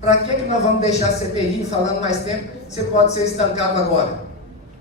Para que nós vamos deixar a CPI falando mais tempo? Você pode ser estancado agora.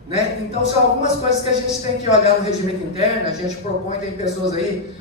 Né? Então, são algumas coisas que a gente tem que olhar no regimento interno. A gente propõe, tem pessoas aí,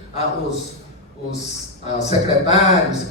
os secretários,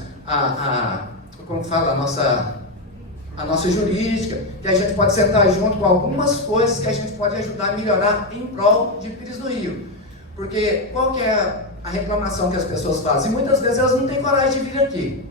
como fala, a nossa jurídica, que a gente pode sentar junto com algumas coisas que a gente pode ajudar a melhorar em prol de Pires do Rio. Porque qual que é a reclamação que as pessoas fazem? E muitas vezes elas não têm coragem de vir aqui.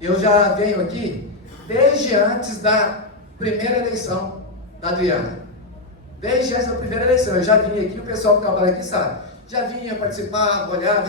Eu já venho aqui desde antes da primeira eleição da Adriana. Desde antes da primeira eleição, eu já vim aqui, o pessoal que trabalha aqui sabe. Já vinha participar, olhar,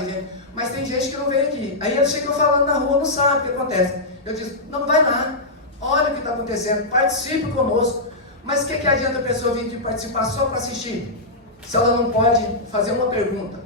mas tem gente que não veio aqui. Aí eles chegam falando na rua, não sabe o que acontece. Eu disse, não vai lá, olha o que está acontecendo, participe conosco. Mas o que adianta a pessoa vir aqui participar só para assistir? Se ela não pode fazer uma pergunta,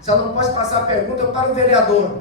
se ela não pode passar a pergunta para o vereador,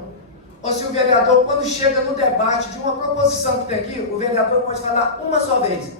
ou se o vereador, quando chega no debate de uma proposição que tem aqui, o vereador pode falar uma só vez.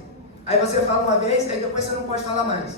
Aí você fala uma vez, aí depois você não pode falar mais.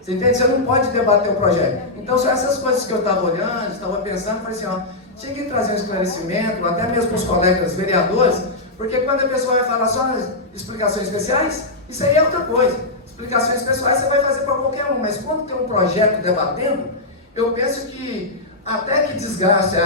Você entende? Você não pode debater o projeto. Então, são essas coisas que eu estava olhando, estava pensando, falei assim, tinha que trazer um esclarecimento, até mesmo para os colegas vereadores, porque quando a pessoa vai falar só nas explicações especiais, isso aí é outra coisa. Explicações pessoais você vai fazer para qualquer um, mas quando tem um projeto debatendo, eu penso que até que desgaste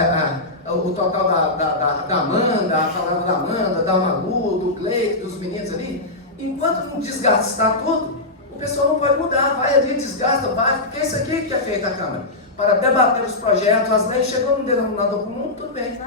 o total da Amanda, a palavra da Amanda, da Malu, do Cleito, dos meninos ali, enquanto não desgastar tudo, o pessoal não pode mudar, vai ali, desgasta, bate, porque é isso aqui que é feito a Câmara, para debater os projetos, as leis, chegou no denominador comum, tudo bem,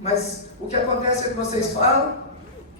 mas o que acontece é que vocês falam,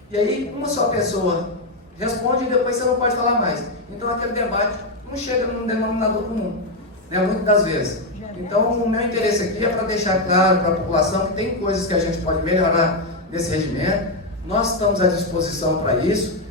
e aí uma só pessoa responde e depois você não pode falar mais, então aquele debate não chega no denominador comum, né, muitas das vezes. Então o meu interesse aqui é para deixar claro para a população que tem coisas que a gente pode melhorar nesse regimento, nós estamos à disposição para isso.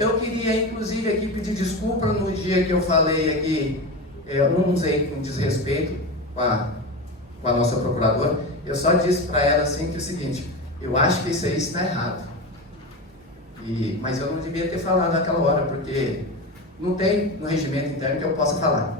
Eu queria, inclusive, aqui pedir desculpa no dia que eu falei aqui, eu não usei com desrespeito com a nossa procuradora, eu só disse para ela assim que é o seguinte, eu acho que isso aí está errado, mas eu não devia ter falado naquela hora, porque não tem no regimento interno que eu possa falar.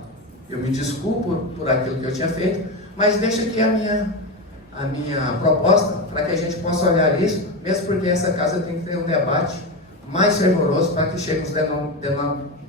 Eu me desculpo por aquilo que eu tinha feito, mas deixo aqui a minha proposta para que a gente possa olhar isso, mesmo porque essa casa tem que ter um debate mais fervoroso para que chegue um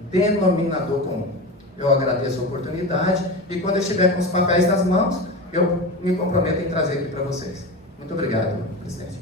denominador comum. Eu agradeço a oportunidade e quando eu estiver com os papéis nas mãos, eu me comprometo em trazer aqui para vocês. Muito obrigado, presidente.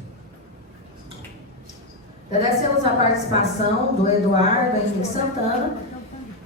Agradecemos a participação do Eduardo Henrique Santana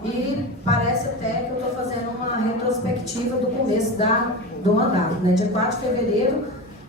e parece até que eu estou fazendo uma retrospectiva do começo do mandato, né? De 4 de fevereiro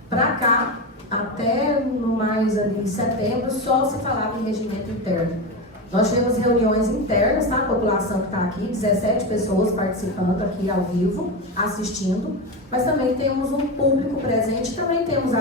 para cá, até no mais ali em setembro, só se falava em regimento interno. Nós tivemos reuniões internas, tá? A população que está aqui, 17 pessoas participando aqui ao vivo, assistindo, mas também temos um público presente, também temos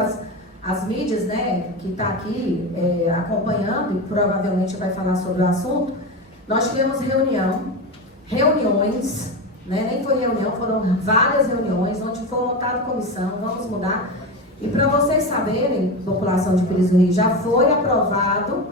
as mídias, né, que está aqui acompanhando e provavelmente vai falar sobre o assunto. Nós tivemos reuniões, né, nem foi reunião, foram várias reuniões, onde foi montada comissão, vamos mudar. E para vocês saberem, população de Pires do Rio, já foi aprovado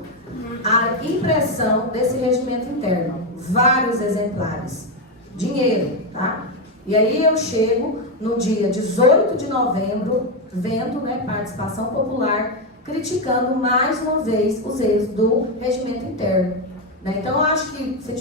a impressão desse regimento interno, vários exemplares, dinheiro, tá? E aí eu chego no dia 18 de novembro, vendo, né, participação popular, criticando mais uma vez os erros do regimento interno, né? Então eu acho que se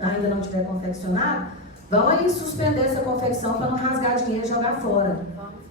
ainda não tiver confeccionado, vão aí suspender essa confecção para não rasgar dinheiro e jogar fora.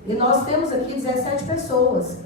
E nós temos aqui 17 pessoas.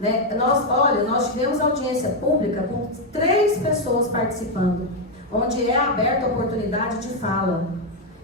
Né? Nós tivemos audiência pública com 3 pessoas participando, onde é aberta a oportunidade de fala.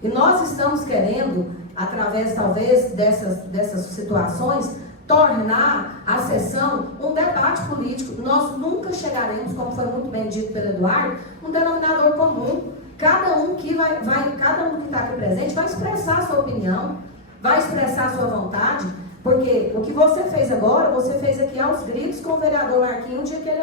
E nós estamos querendo, através talvez dessas situações, tornar a sessão um debate político. Nós nunca chegaremos, como foi muito bem dito pelo Eduardo, um denominador comum. Cada um que está aqui presente vai expressar a sua opinião, vai expressar a sua vontade. Porque o que você fez agora, você fez aqui aos gritos com o vereador Marquinhos, no dia que ele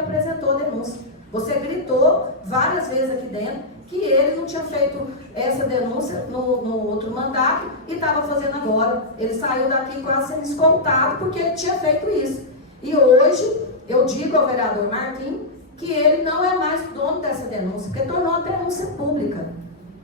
apresentou a denúncia. Você gritou várias vezes aqui dentro que ele não tinha feito essa denúncia no outro mandato e estava fazendo agora. Ele saiu daqui quase sendo escoltado porque ele tinha feito isso. E hoje eu digo ao vereador Marquinhos que ele não é mais dono dessa denúncia, porque tornou a denúncia pública.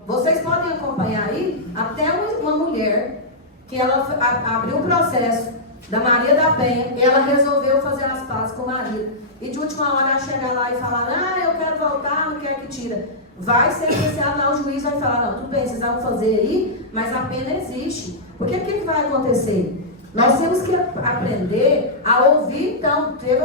Vocês podem acompanhar aí até uma mulher que ela abriu um processo da Maria da Penha e ela resolveu fazer as pazes com o marido. E de última hora ela chega lá e fala, eu quero voltar, não quero que tira. Vai ser apreciado lá, o juiz vai falar, não, tudo bem, vocês vão fazer aí, mas a pena existe. Porque o que vai acontecer? Nós temos que aprender a ouvir, então, teve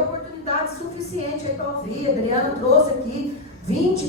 oportunidade suficiente aí para ouvir. A Adriana trouxe aqui 20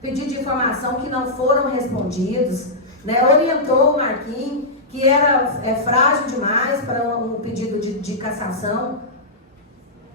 pedidos de informação que não foram respondidos. Né, orientou o Marquinhos, que era frágil demais para um pedido de cassação.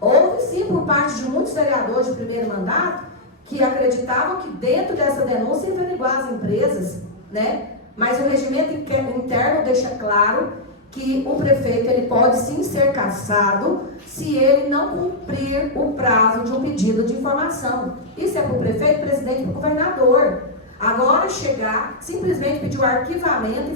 Houve sim, por parte de muitos vereadores de primeiro mandato, que acreditavam que dentro dessa denúncia ia averiguar as empresas, né? Mas o regimento interno deixa claro que o prefeito ele pode sim ser cassado se ele não cumprir o prazo de um pedido de informação. Isso é para o prefeito, presidente e para o governador. Agora chegar, simplesmente pedir o arquivamento e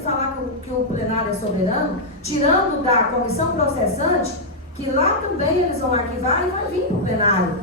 falar que o plenário é soberano, tirando da comissão processante, que lá também eles vão arquivar e vai vir para o plenário.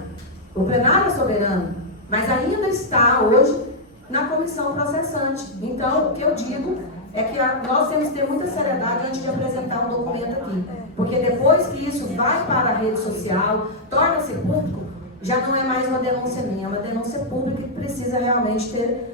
O plenário é soberano, mas ainda está hoje na comissão processante. Então, o que eu digo é que nós temos que ter muita seriedade antes de apresentar um documento aqui. Porque depois que isso vai para a rede social, torna-se público, já não é mais uma denúncia minha, é uma denúncia pública que precisa realmente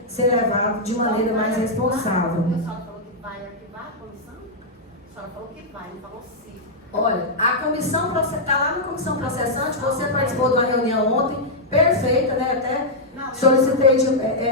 ser levado de maneira mais responsável. A senhora falou que vai arquivar a comissão? A senhora falou que vai, não falou sim. Olha, a comissão está lá na comissão processante, você participou de uma reunião ontem, perfeita, né? Até solicitei,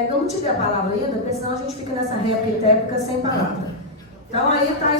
não tive a palavra ainda, porque senão a gente fica nessa réplica sem palavra. Então aí está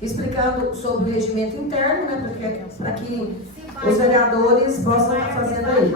explicando sobre o regimento interno, né? Para que os vereadores possam estar fazendo aí.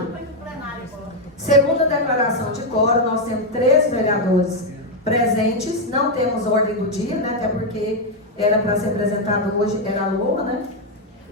Segundo a declaração de quórum, nós temos 3 vereadores presentes, não temos ordem do dia, né? Até porque era para ser apresentado hoje, era a LOA, né?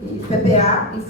E PPA, e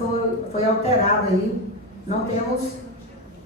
foi alterado aí. Não temos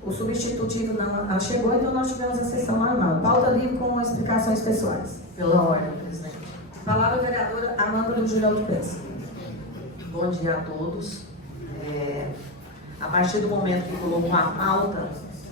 o substitutivo, não chegou, então nós tivemos a sessão normal. Pauta livre com explicações pessoais. Pela ordem, presidente. Palavra vereadora Amanda do Julião de Pes. Bom dia a todos. A partir do momento que colocou a pauta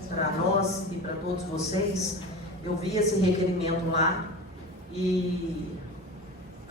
para nós e para todos vocês, eu vi esse requerimento lá e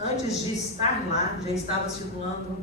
antes de estar lá, já estava circulando,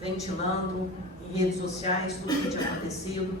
ventilando em redes sociais tudo que tinha acontecido.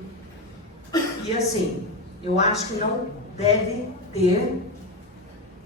E assim, eu acho que não deve ter,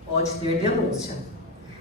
pode ter denúncia,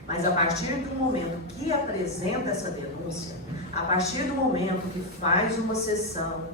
mas a partir do momento que apresenta essa denúncia, a partir do momento que faz uma sessão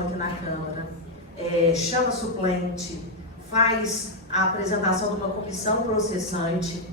aqui na Câmara, chama suplente, faz a apresentação de uma comissão processante.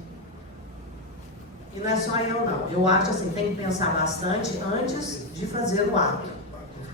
E não é só eu, não. Eu acho assim, tem que pensar bastante antes de fazer o ato.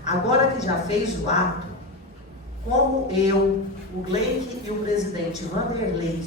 Agora que já fez o ato, como eu, o Gleick e o presidente Vanderlei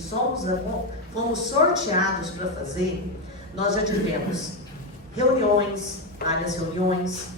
fomos sorteados para fazer, nós já tivemos reuniões, várias reuniões.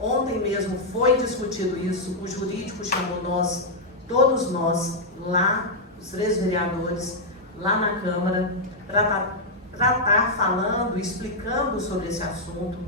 Ontem mesmo foi discutido isso, o jurídico chamou nós, todos nós, lá, os 3 vereadores, lá na Câmara, para estar falando, explicando sobre esse assunto.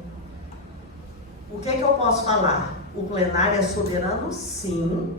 O que é que eu posso falar? O plenário é soberano, sim,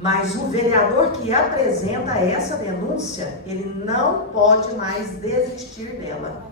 mas o vereador que apresenta essa denúncia, ele não pode mais desistir dela.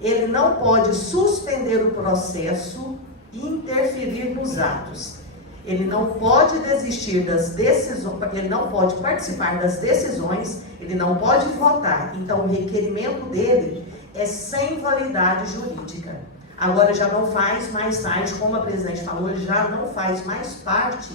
Ele não pode suspender o processo e interferir nos atos. Ele não pode desistir das decisões, ele não pode participar das decisões, ele não pode votar. Então, o requerimento dele é sem validade jurídica. Agora, já não faz mais parte, como a presidente falou, ele já não faz mais parte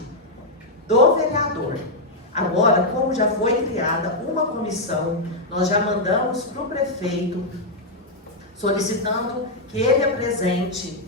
do vereador. Agora, como já foi criada uma comissão, nós já mandamos para o prefeito, solicitando que ele apresente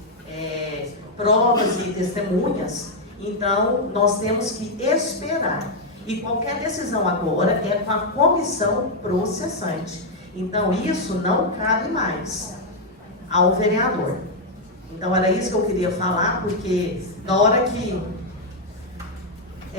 provas e testemunhas. Então, nós temos que esperar. E qualquer decisão agora é com a comissão processante. Então, isso não cabe mais ao vereador. Então, era isso que eu queria falar, porque na hora que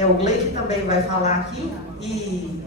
o Gleick também vai falar aqui, e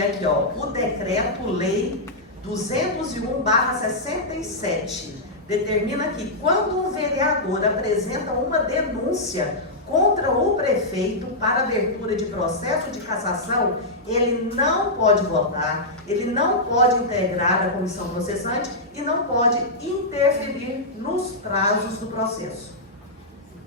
aqui, ó, o decreto-lei 201/67 determina que quando um vereador apresenta uma denúncia contra o prefeito para abertura de processo de cassação, ele não pode votar, ele não pode integrar a comissão processante e não pode interferir nos prazos do processo.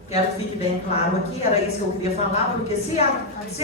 Quero que fique bem claro aqui, era isso que eu queria falar, porque se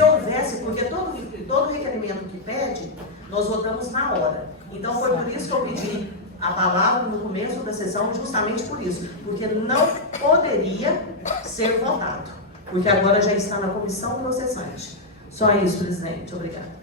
houvesse, porque todo requerimento que pede, nós votamos na hora. Então foi por isso que eu pedi a palavra no começo da sessão, justamente por isso, porque não poderia ser votado, porque agora já está na comissão processante. Só isso, presidente. Obrigada.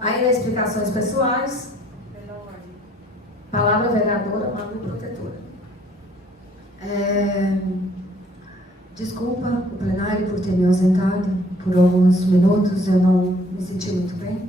Ainda explicações pessoais. Palavra vereadora Manu Protetora. Desculpa o plenário por ter me ausentado por alguns minutos, eu não me senti muito bem.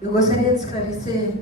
Eu gostaria de esclarecer,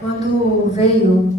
quando veio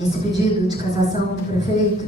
esse pedido de cassação do prefeito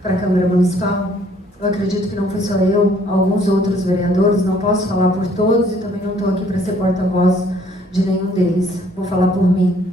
para a Câmara Municipal, eu acredito que não foi só eu, alguns outros vereadores, não posso falar por todos e também não estou aqui para ser porta-voz de nenhum deles, vou falar por mim.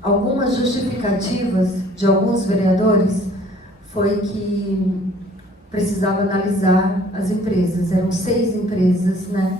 Algumas justificativas de alguns vereadores foi que precisava analisar as empresas, eram 6 empresas, né?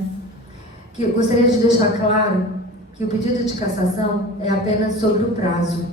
Que eu gostaria de deixar claro que o pedido de cassação é apenas sobre o prazo.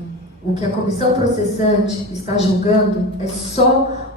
O que a comissão processante está julgando é só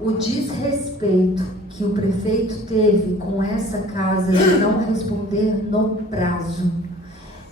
o desrespeito que o prefeito teve com essa casa de não responder no prazo.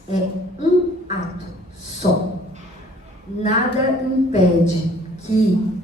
É um ato só. Nada impede que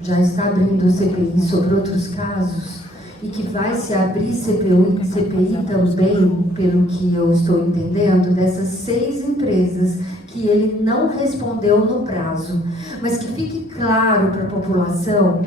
já está abrindo CPI sobre outros casos, e que vai se abrir CPI também, pelo que eu estou entendendo, dessas 6 empresas que ele não respondeu no prazo. Mas que fique claro para a população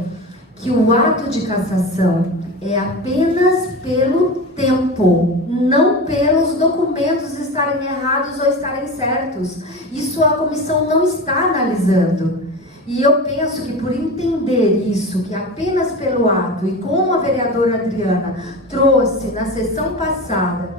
que o ato de cassação é apenas pelo tempo, não pelos documentos estarem errados ou estarem certos. Isso a comissão não está analisando. E eu penso que por entender isso, que apenas pelo ato, e como a vereadora Adriana trouxe na sessão passada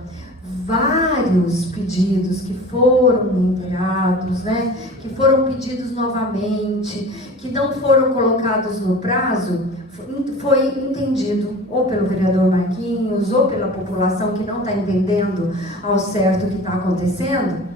vários pedidos que foram reiterados, né, que foram pedidos novamente, que não foram colocados no prazo, foi entendido ou pelo vereador Marquinhos ou pela população que não está entendendo ao certo o que está acontecendo,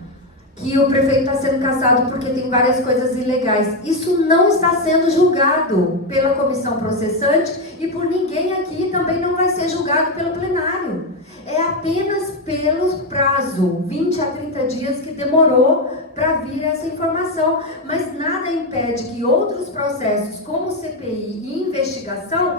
que o prefeito está sendo cassado porque tem várias coisas ilegais. Isso não está sendo julgado pela comissão processante e por ninguém aqui, também não vai ser julgado pelo plenário. É apenas pelo prazo, 20 a 30 dias que demorou para vir essa informação, mas nada impede que outros processos, como CPI e investigação,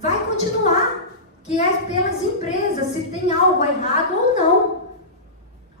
vai continuar, que é pelas empresas, se tem algo errado ou não.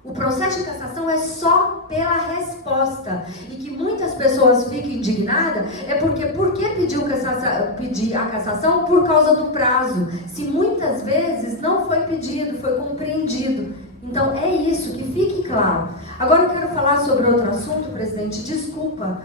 O processo de cassação é só pela resposta. E que muitas pessoas ficam indignadas é porque por que pedir a cassação? Por causa do prazo. Se muitas vezes não foi pedido, foi compreendido. Então é isso, que fique claro. Agora eu quero falar sobre outro assunto, presidente. Desculpa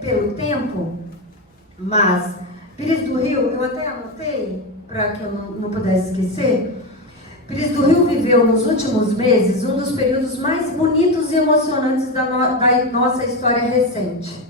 pelo tempo, mas Pires do Rio, eu até anotei para que eu não pudesse esquecer. Pires do Rio viveu nos últimos meses um dos períodos mais bonitos e emocionantes da nossa história recente.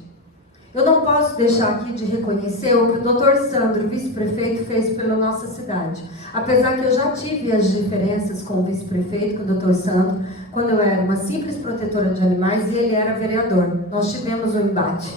Eu não posso deixar aqui de reconhecer o que o Dr. Sandro, vice-prefeito, fez pela nossa cidade. Apesar que eu já tive as diferenças com o vice-prefeito, com o Dr. Sandro, quando eu era uma simples protetora de animais e ele era vereador. Nós tivemos um embate.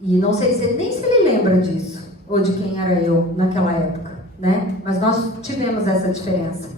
E não sei nem se ele lembra disso, ou de quem era eu naquela época, né? Mas nós tivemos essa diferença.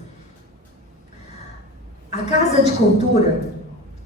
A Casa de Cultura,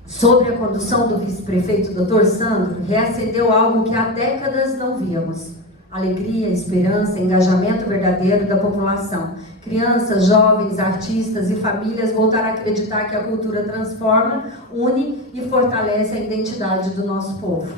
sob a condução do vice-prefeito Dr. Sandro, reacendeu algo que há décadas não víamos. Alegria, esperança, engajamento verdadeiro da população. Crianças, jovens, artistas e famílias voltaram a acreditar que a cultura transforma, une e fortalece a identidade do nosso povo.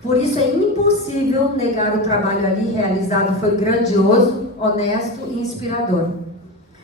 Por isso é impossível negar o trabalho ali realizado, foi grandioso, honesto e inspirador.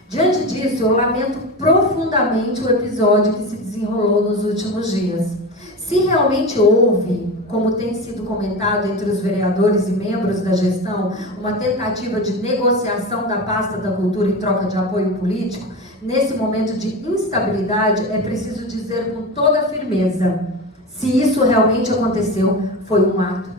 Diante disso, eu lamento profundamente o episódio que se desenrolou nos últimos dias. Se realmente houve, como tem sido comentado entre os vereadores e membros da gestão, uma tentativa de negociação da pasta da cultura em troca de apoio político, nesse momento de instabilidade, é preciso dizer com toda firmeza, se isso realmente aconteceu, foi um ato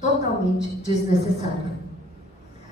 totalmente desnecessário.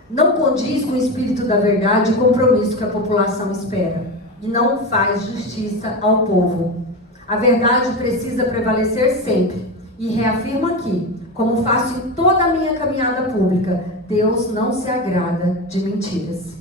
Não condiz com o espírito da verdade e compromisso que a população espera, e não faz justiça ao povo. A verdade precisa prevalecer sempre, e reafirmo aqui, como faço em toda a minha caminhada pública, Deus não se agrada de mentiras.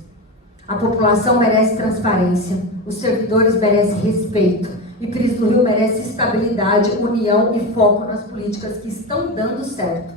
A população merece transparência, os servidores merecem respeito, e Pires do Rio merece estabilidade, união e foco nas políticas que estão dando certo.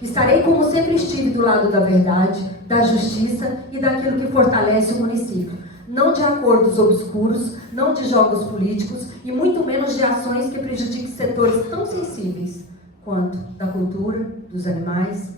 Estarei, como sempre estive, do lado da verdade, da justiça e daquilo que fortalece o município. Não de acordos obscuros, não de jogos políticos e muito menos de ações que prejudiquem setores tão sensíveis quanto da cultura, dos animais.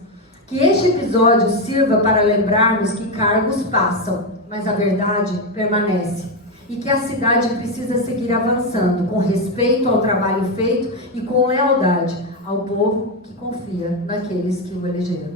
Que este episódio sirva para lembrarmos que cargos passam, mas a verdade permanece. E que a cidade precisa seguir avançando, com respeito ao trabalho feito e com lealdade ao povo que confia naqueles que o elegeram.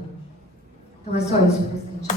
Então é só isso, presidente.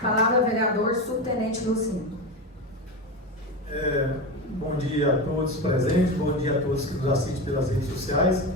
Palavra ao vereador subtenente Lucindo. Bom dia a todos presentes, bom dia a todos que nos assistem pelas redes sociais.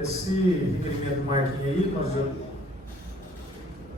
Esse requerimento do Marquinhos aí, nós já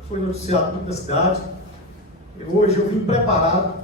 foi noticiado muito da cidade. Hoje eu vim preparado,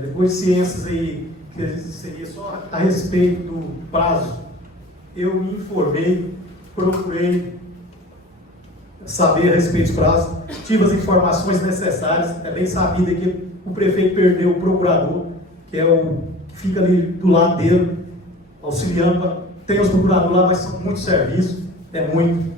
depois de ciências aí, que seria só a respeito do prazo, eu me informei, procurei saber a respeito dos prazos, tive as informações necessárias. É bem sabido que o prefeito perdeu o procurador, que é o que fica ali do lado dele, auxiliando. Tem os procuradores lá, mas são muitos serviços, é muito.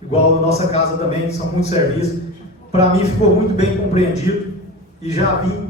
Igual na nossa casa também, são muitos serviços. Para mim ficou muito bem compreendido e já vim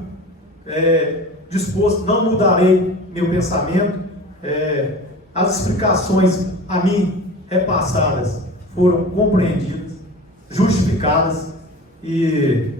disposto, não mudarei meu pensamento. As explicações a mim repassadas foram compreendidas, justificadas, e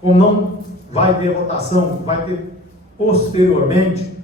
como não vai ter votação, vai ter posteriormente,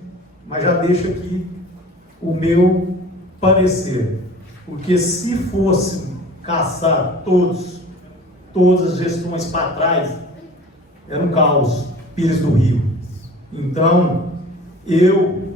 mas já deixo aqui o meu parecer, porque se fosse caçar todas as gestões para trás, era um caos, Pires do Rio. Então, eu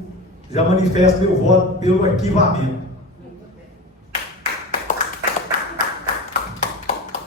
já manifesto meu voto pelo arquivamento.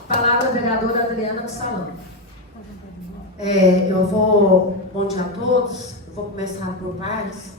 Palavra vereadora Adriana Psalão. Bom dia a todos. Eu vou começar por partes.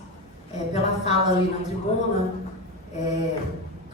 Pela fala ali na tribuna,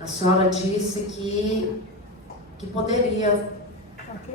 a senhora disse que poderia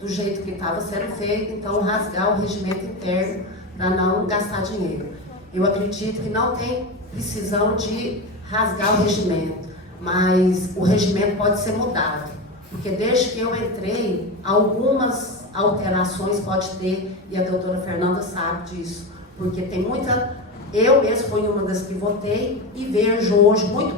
do jeito que estava sendo feito, então rasgar o regimento interno para não gastar dinheiro. Eu acredito que não tem precisão de rasgar o regimento, mas o regimento pode ser mudado, porque desde que eu entrei, algumas alterações pode ter, e a doutora Fernanda sabe disso, porque tem muita... Eu mesmo fui uma das que votei e vejo hoje muito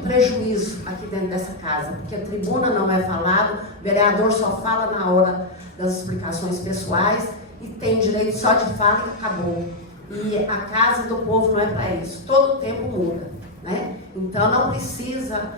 prejuízo aqui dentro dessa casa, porque a tribuna não é falada, o vereador só fala na hora das explicações pessoais e tem direito só de fala e acabou. E a casa do povo não é para isso, todo o tempo muda, né? Então não precisa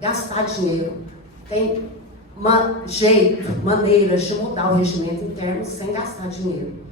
gastar dinheiro, tem maneiras de mudar o regimento interno sem gastar dinheiro.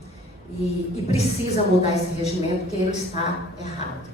E precisa mudar esse regimento, porque ele está errado,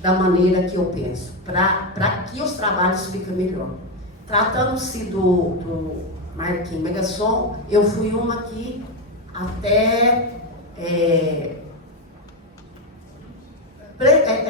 da maneira que eu penso, para que os trabalhos fiquem melhor. Tratando-se do Marquinhos Megasom, eu fui uma que até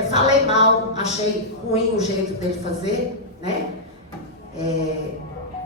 falei mal, achei ruim o jeito dele fazer, né?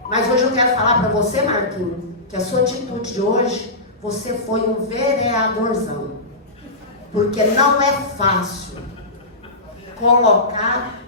Mas hoje eu quero falar para você, Marquinhos, que a sua atitude de hoje, você foi um vereadorzão, porque não é fácil colocar,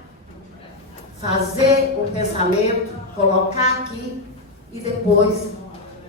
fazer o pensamento, colocar aqui e depois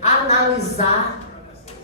analisar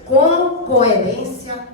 com coerência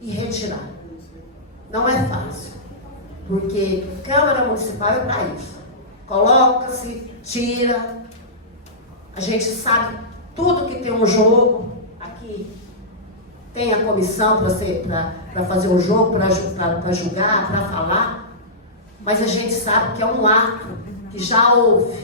e retirar. Não é fácil, porque Câmara Municipal é para isso. Coloca-se, tira, a gente sabe tudo que tem um jogo. Aqui tem a comissão para fazer o jogo, para julgar, para falar, mas a gente sabe que é um ato que já houve.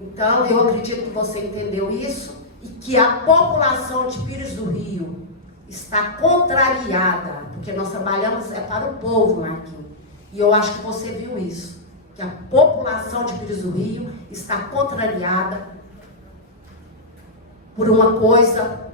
Então, eu acredito que você entendeu isso e que a população de Pires do Rio está contrariada, porque nós trabalhamos para o povo, Marquinhos, e eu acho que você viu isso, que a população de Pires do Rio está contrariada por uma coisa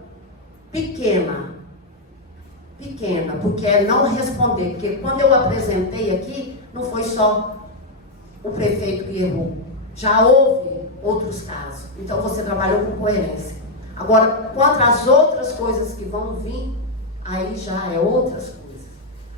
pequena, porque é não responder, porque quando eu apresentei aqui, não foi só o prefeito que errou, já houve outros casos, então você trabalhou com coerência. Agora, quanto às outras coisas que vão vir, aí já é outras coisas,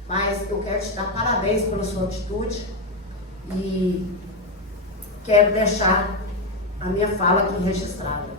mas eu quero te dar parabéns pela sua atitude e quero deixar a minha fala aqui registrada.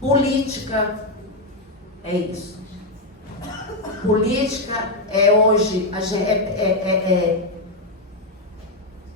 Política é isso. Política é hoje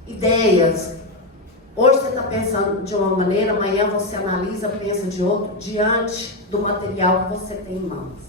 ideias. Hoje você está pensando de uma maneira, amanhã você analisa, pensa de outro, diante do material que você tem em mãos.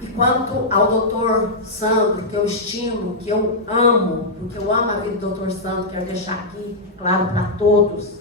E quanto ao doutor Sandro, que eu estimo, que eu amo, porque eu amo a vida do doutor Sandro, quero deixar aqui claro para todos,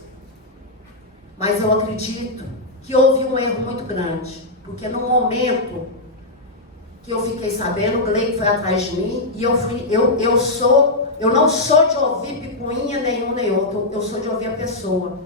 mas eu acredito que houve um erro muito grande, porque no momento que eu fiquei sabendo, o Gleico foi atrás de mim, e eu não sou de ouvir picuinha nenhum nem outro, eu sou de ouvir a pessoa.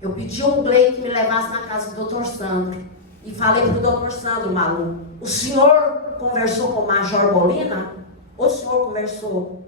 Eu pedi ao Gleico que me levasse na casa do Dr. Sandro, e falei para o Dr. Sandro, Malu, o senhor conversou com o Major Bolina? Ou o senhor conversou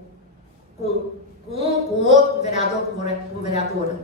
com outro, com vereador, com vereadora?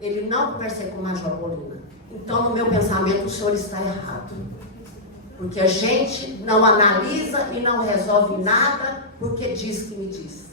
Ele não conversei com o Major Bolina. Então, no meu pensamento, o senhor está errado. Porque a gente não analisa e não resolve nada porque diz que me diz.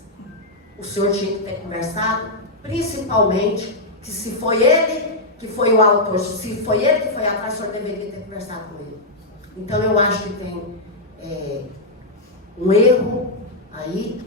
O senhor tinha que ter conversado, principalmente, que se foi ele que foi o autor, se foi ele que foi atrás, o senhor deveria ter conversado com ele. Então, eu acho que tem um erro aí,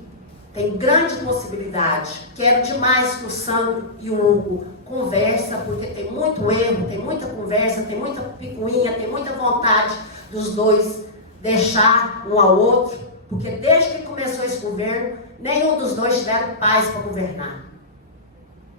tem grande possibilidade. Quero demais que o Sandro e o Hugo conversem, porque tem muito erro, tem muita conversa, tem muita picuinha, tem muita vontade dos dois deixar um ao outro, porque desde que começou esse governo, nenhum dos dois tiveram paz para governar.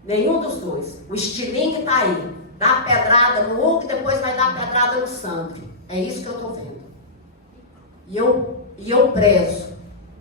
Nenhum dos dois. O estilingue está aí. Dá pedrada no Hugo e depois vai dar pedrada no Sandro. É isso que eu estou vendo. E eu prezo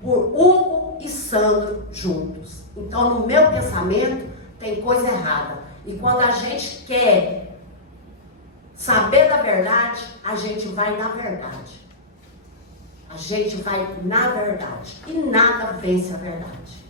por Hugo e Sandro juntos. Então, no meu pensamento, tem coisa errada. E quando a gente quer saber da verdade, a gente vai na verdade. A gente vai na verdade. E nada vence a verdade.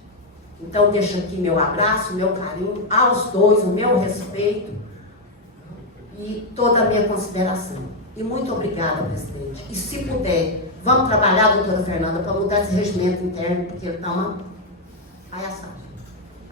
Então, deixo aqui meu abraço, meu carinho aos dois, o meu respeito. e toda a minha consideração. E muito obrigada, presidente. E se puder, vamos trabalhar, doutora Fernanda, para mudar esse regimento interno, porque ele está uma palhaçada.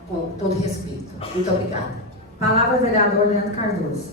Com todo respeito. Muito obrigada. Palavra vereador Leandro Cardoso.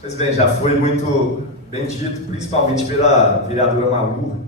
Presidente, já foi muito bem dito, principalmente pela vereadora Malu,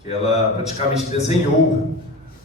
que ela praticamente desenhou,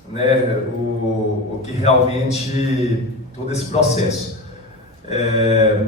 né, o que realmente todo esse processo.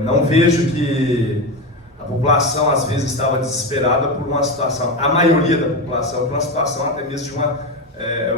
Não vejo que a população às vezes estava desesperada por uma situação, a maioria da população, por uma situação até mesmo de uma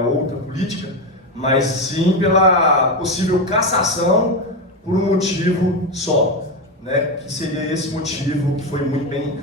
outra política, mas sim pela possível cassação por um motivo só, né, que seria esse motivo que foi muito bem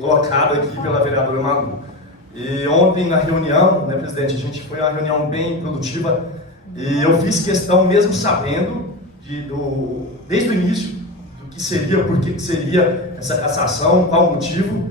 colocado aqui pela vereadora Malu. E ontem na reunião, né, presidente, a gente foi uma reunião bem produtiva e eu fiz questão, mesmo sabendo desde o início do que seria, por que seria essa cassação, qual o motivo,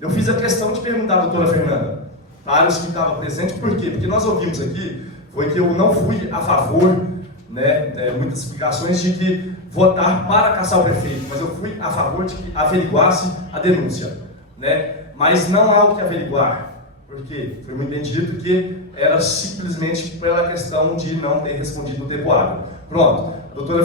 eu fiz a questão de perguntar à doutora Fernanda, para os que estavam presentes, por quê? Porque nós ouvimos aqui, foi que eu não fui a favor, né, muitas explicações de que votar para caçar o prefeito, mas eu fui a favor de que averiguasse a denúncia, né? Mas não há o que averiguar, porque foi muito bem dito que era simplesmente pela questão de não ter respondido no tempo hábil. Pronto, a doutora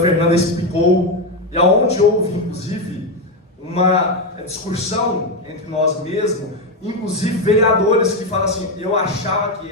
Fernanda explicou, e aonde houve, inclusive, uma discussão entre nós mesmos, inclusive vereadores que falam assim, eu achava que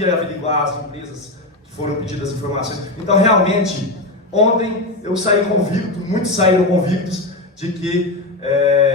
ia averiguar as empresas que foram pedidas informações. Então, realmente, ontem eu saí convicto, muitos saíram convictos de que,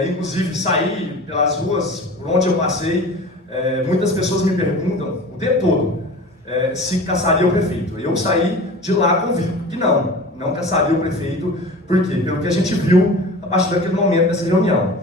inclusive, saí pelas ruas, por onde eu passei, muitas pessoas me perguntam o tempo todo se caçaria o prefeito. Eu saí de lá convicto que não caçaria o prefeito. Por quê? Pelo que a gente viu a partir daquele momento dessa reunião.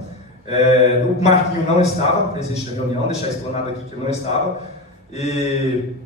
O Marquinho não estava presente na reunião, deixar explanado aqui que ele não estava. E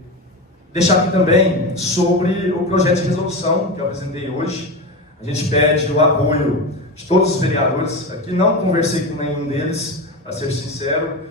deixar aqui também sobre o projeto de resolução que eu apresentei hoje. A gente pede o apoio de todos os vereadores. Aqui não conversei com nenhum deles, para ser sincero.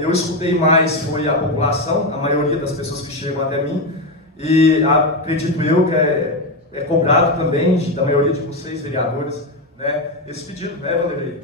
Eu escutei mais, foi a população, a maioria das pessoas que chegam até mim. E acredito eu que é cobrado também da maioria de vocês, vereadores, né, esse pedido, né, Vanderlei?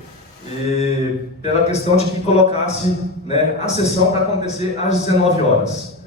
E pela questão de que colocasse, né, a sessão para acontecer às 19 horas.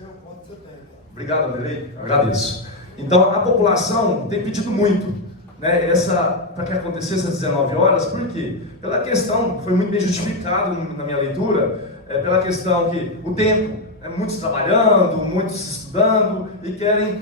Obrigado, Vanderlei, agradeço. Então, a população tem pedido muito, né, para que acontecesse às 19 horas, por quê? Pela questão, foi muito bem justificado na minha leitura, pela questão que o tempo, muitos trabalhando, muitos estudando e querem,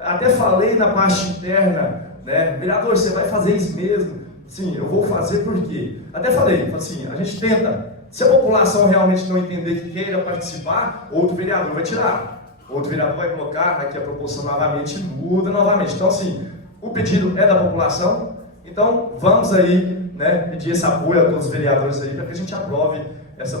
até falei na parte interna, né, vereador, você vai fazer isso mesmo? Sim, eu vou fazer por quê? Até falei assim, a gente tenta, se a população realmente não entender que queira participar, outro vereador vai tirar, outro vereador vai colocar, aqui a proporção novamente muda novamente. Então assim, o pedido é da população, então vamos aí, né, pedir esse apoio a todos os vereadores aí para que a gente aprove essa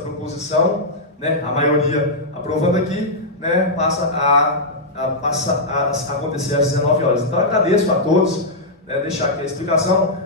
proposição, né, a maioria aprovando aqui, né, passa a acontecer às 19 horas. Então eu agradeço a todos, né, deixar aqui a explicação,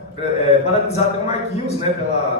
parabenizar até o Marquinhos, né,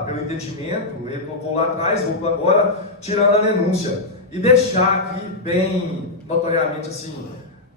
pelo entendimento, ele colocou lá atrás, voltou agora, tirando a denúncia. E deixar aqui bem notoriamente assim,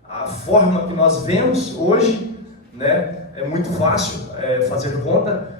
a forma que nós vemos hoje, né, é muito fácil fazer conta.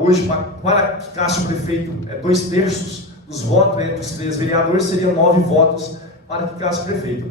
Hoje, para que caça o prefeito, 2/3 dos votos entre os 3 vereadores, seriam 9 votos para que caça o prefeito.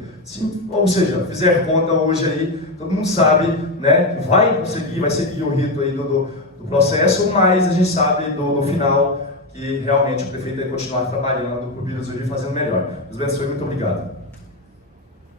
Ou seja, fizer conta hoje aí, todo mundo sabe, né, vai seguir o rito aí do processo, mas a gente sabe no final que realmente o prefeito vai continuar trabalhando por Biruzuí fazendo melhor. Deus abençoe, muito obrigado.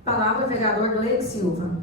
Palavra, vereador Gleide Silva.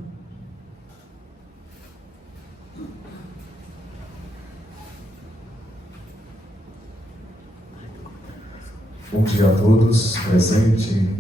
Bom dia a todos, presente.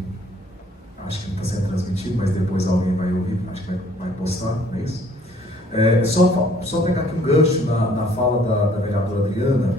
Acho que não está sendo transmitido, mas depois alguém vai ouvir, acho que vai postar, não é isso? Só pegar aqui um gancho na fala da vereadora Adriana,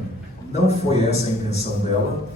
não foi essa a intenção dela,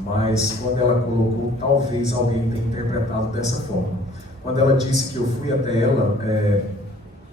mas quando ela colocou, talvez alguém tenha interpretado dessa forma. Quando ela disse que eu fui até ela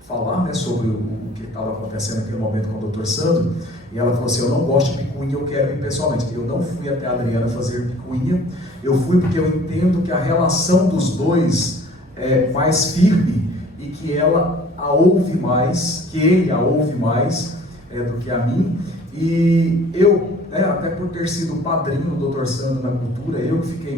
falar, né, sobre o que estava acontecendo naquele momento com o Dr. Sandro, e ela falou assim, eu não gosto de picuinha, eu quero ir pessoalmente. Eu não fui até a Adriana fazer picuinha, eu fui porque eu entendo que a relação dos dois é mais firme e que ela a ouve mais, que ele a ouve mais do que a mim. E eu, até por ter sido padrinho do Dr. Sandro na cultura, eu que fiquei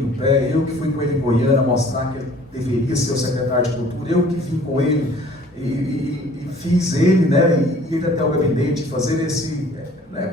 no pé, eu que fui com ele em Goiânia mostrar que ele deveria ser o secretário de cultura, eu que vim com ele e fiz ele, e ir até o gabinete, fazer esse,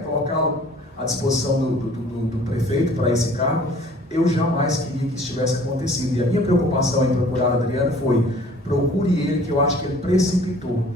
colocá-lo à disposição do prefeito para esse cargo. Eu jamais queria que isso tivesse acontecido. E a minha preocupação em procurar Adriano foi: procure ele, que eu acho que ele precipitou.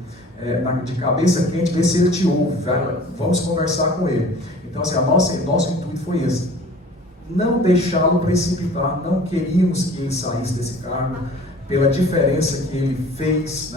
De cabeça quente, ver se ele te ouve, vamos conversar com ele. Então, assim, nosso intuito foi esse: não deixá-lo precipitar. Não queríamos que ele saísse desse cargo pela diferença que ele fez,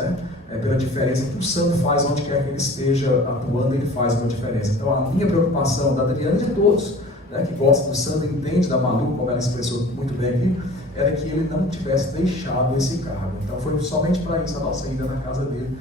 pela diferença que o Sandro faz onde quer que ele esteja atuando, ele faz uma diferença. Então, a minha preocupação, da Adriana e de todos que gostam do Sandro, entende da Malu, como ela expressou muito bem aqui, era que ele não tivesse deixado esse cargo. Então, foi somente para isso a nossa ida na casa dele.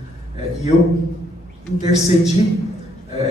E eu intercedi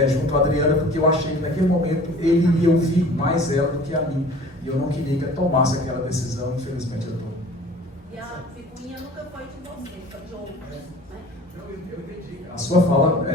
junto à Adriana, porque eu achei que naquele momento ele iria ouvir mais ela do que a mim. E eu não queria que ela tomasse aquela decisão, infelizmente eu estou. E a figurinha nunca foi de você, foi de outros, né? Eu entendi a sua fala,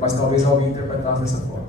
mas talvez alguém interpretasse dessa forma.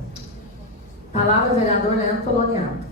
Palavra, vereador Leandro Poloniato.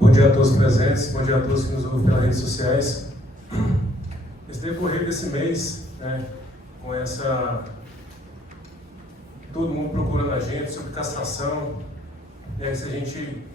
Bom dia a todos os presentes, bom dia a todos que nos ouvem pelas redes sociais. Nesse decorrer desse mês, com todo mundo procurando a gente sobre cassação, se a gente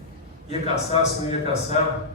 ia cassar, se não ia cassar,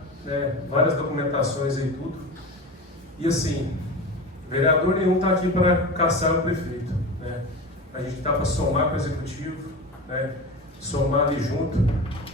várias documentações e tudo. E assim, vereador nenhum está aqui para cassar o prefeito. A gente está para somar com o executivo, somar ali junto.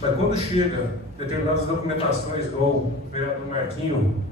Mas quando chega determinadas documentações, igual o vereador Marquinho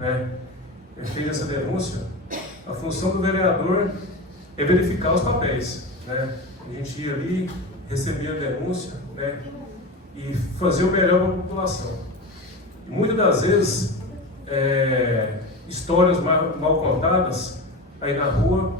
fez essa denúncia, a função do vereador é verificar os papéis. A gente ia ali, receber a denúncia e fazer o melhor para a população. E muitas das vezes, histórias mal contadas aí na rua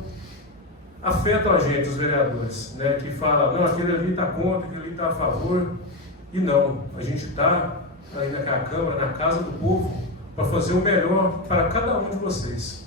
afetam a gente, os vereadores, que falam: não, aquele ali está contra, aquele ali está a favor. E não, a gente está aí na Câmara, na casa do povo, para fazer o melhor para cada um de vocês.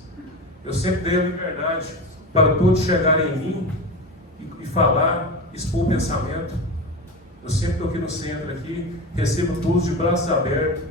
Eu sempre dei a liberdade para todos chegarem em mim e falar, expor o pensamento. Eu sempre estou aqui no centro, recebo todos de braços abertos,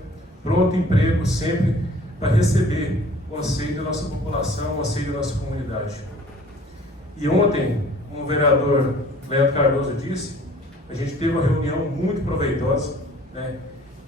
pronto emprego sempre para receber o anseio da nossa população, o anseio da nossa comunidade. E ontem, como o vereador Leandro Cardoso disse, a gente teve uma reunião muito proveitosa.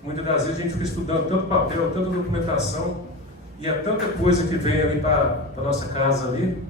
Muitas das vezes a gente fica estudando tanto papel, tanta documentação, e é tanta coisa que vem ali para a nossa casa ali,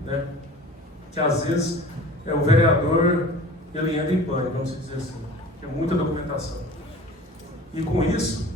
que às vezes o vereador ele entra em pânico, vamos dizer assim, que é muita documentação. E com isso,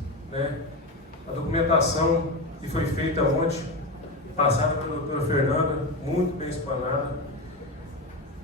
a documentação que foi feita ontem, passada pela doutora Fernanda, muito bem explanada,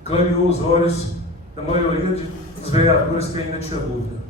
clareou os olhos da maioria dos vereadores que ainda tinha dúvida.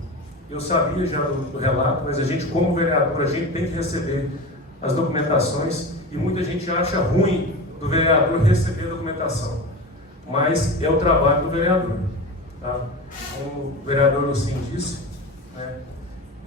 Eu sabia já do relato, mas a gente, como vereador, a gente tem que receber as documentações, e muita gente acha ruim do vereador receber a documentação, mas é o trabalho do vereador. Tá? Como o vereador Lucim disse,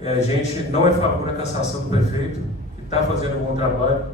a gente não é a favor da cassação do prefeito, que está fazendo um bom trabalho.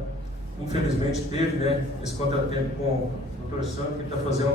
Infelizmente teve esse contratempo com o Dr. Sandro, que está fazendo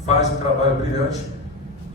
faz um trabalho brilhante.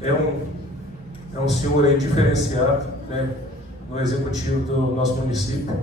É um senhor aí diferenciado no executivo do nosso município,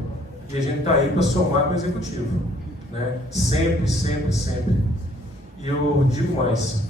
e a gente está aí para somar com o executivo, sempre, sempre, sempre. E eu digo mais: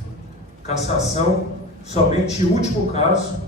cassação somente em último caso,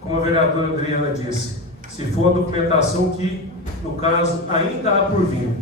como a vereadora Adriana disse, se for a documentação que, no caso, ainda há por vir,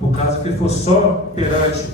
o caso que for só perante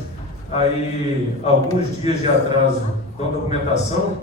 aí alguns dias de atraso com a documentação,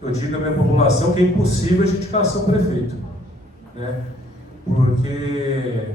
eu digo à minha população que é impossível a gente caçar o prefeito, porque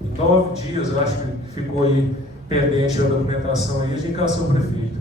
9 dias, eu acho que ficou aí pendente a documentação aí, a gente caçou o prefeito.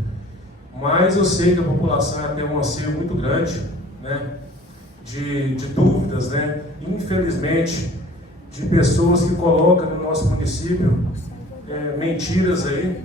Mas eu sei que a população tem um anseio muito grande, de dúvidas, infelizmente, de pessoas que colocam no nosso município mentiras aí,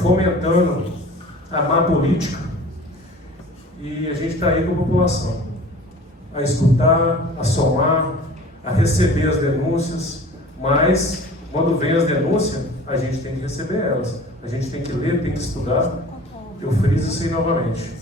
fomentando a má política. E a gente está aí com a população, a escutar, a somar, a receber as denúncias, mas Quando vem as denúncias, a gente tem que receber elas. A gente tem que ler, tem que estudar. Eu friso isso aí novamente.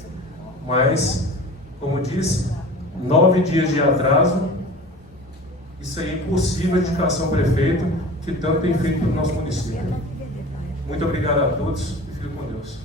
Mas, como disse, 9 dias de atraso, isso aí é impossível a indicação prefeito, que tanto tem feito no nosso município. Muito obrigado a todos e fiquem com Deus.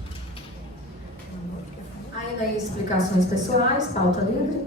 Ainda em explicações pessoais, pauta livre.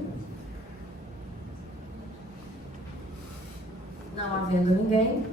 Não havendo ninguém.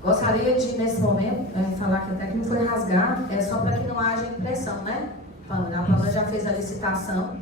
Gostaria de, nesse momento, falar que até que não foi rasgar, é só para que não haja impressão, né? A Pamela já fez a licitação,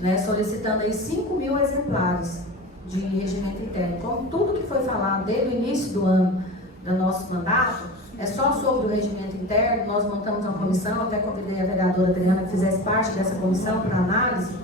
né, solicitando aí 5.000 exemplares de regimento interno. Como tudo que foi falado desde o início do ano, do nosso mandato, é só sobre o regimento interno. Nós montamos uma comissão, até convidei a vereadora Adriana que fizesse parte dessa comissão para análise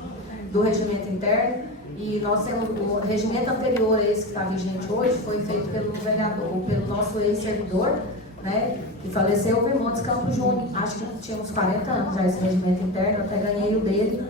do regimento interno. E nós temos o regimento anterior a esse que está vigente hoje, foi feito pelo vereador, pelo nosso ex-servidor, né, que faleceu, o Vermontes Campos Júnior. Acho que tínhamos 40 anos já esse regimento interno, eu até ganhei o dele.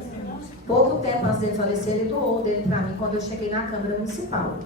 Pouco tempo antes dele falecer, ele doou dele para mim quando eu cheguei na Câmara Municipal.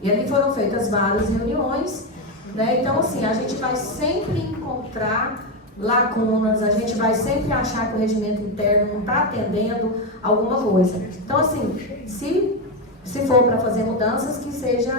E ali foram feitas várias reuniões, né? Então, assim, a gente vai sempre encontrar lacunas, a gente vai sempre achar que o regimento interno não está atendendo alguma coisa. Então, assim, se for para fazer mudanças, que seja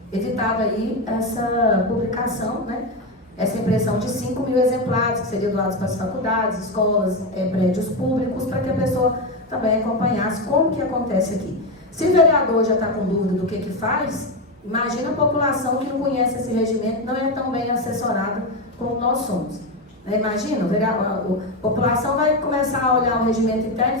evitada aí essa publicação, né? Essa impressão de 5.000 exemplares, que seriam doados para as faculdades, escolas, prédios públicos, para que a pessoa também acompanhasse como que acontece aqui. Se o vereador já está com dúvida do que faz, imagina a população que não conhece esse regimento, não é tão bem assessorada como nós somos. Imagina, a população vai começar a olhar o regimento interno e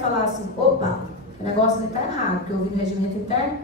falar assim, opa, o negócio ali está errado, porque eu vi no regimento interno,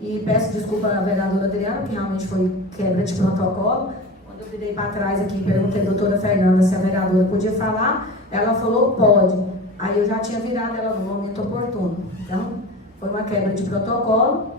e peço desculpa à vereadora Adriana, que realmente foi quebra de protocolo. Quando eu virei para trás aqui e perguntei à doutora Fernanda se a vereadora podia falar, ela falou, pode. Aí eu já tinha virado ela no momento oportuno. Então, foi uma quebra de protocolo,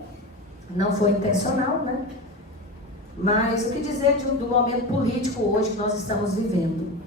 não foi intencional, né? Mas o que dizer do momento político hoje que nós estamos vivendo?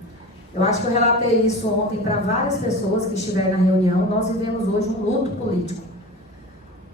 Eu acho que eu relatei isso ontem para várias pessoas que estiveram na reunião. Nós vivemos hoje um luto político.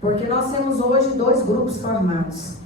Porque nós temos hoje 2 grupos formados,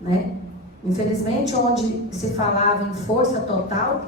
né? Infelizmente, onde se falava em força total,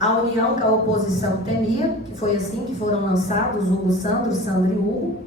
a união que a oposição temia, que foi assim que foram lançados Hugo Sandro e Hugo,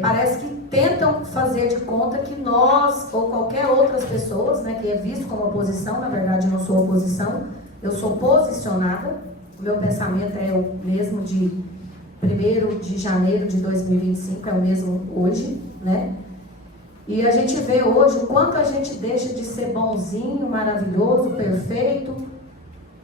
parece que tentam fazer de conta que nós, ou qualquer outras pessoas, né, que é visto como oposição, na verdade eu não sou oposição, eu sou posicionada, o meu pensamento é o mesmo de 1º de janeiro de 2025, é o mesmo hoje, né? E a gente vê hoje o quanto a gente deixa de ser bonzinho, maravilhoso, perfeito,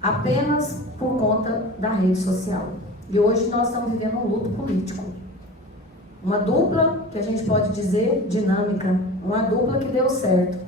apenas por conta da rede social. E hoje nós estamos vivendo um luto político. Uma dupla, que a gente pode dizer, dinâmica. Uma dupla que deu certo.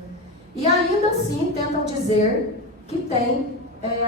E ainda assim tentam dizer que tem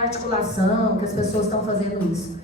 articulação, que as pessoas estão fazendo isso.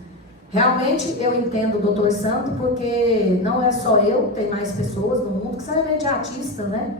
Realmente eu entendo o doutor Santo, porque não é só eu, tem mais pessoas no mundo que são imediatistas, né?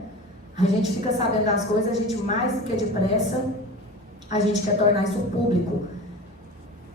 A gente fica sabendo das coisas, a gente mais do que depressa, a gente quer tornar isso público.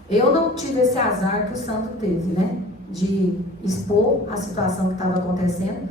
Eu não tive esse azar que o Santo teve, né? De expor a situação que estava acontecendo.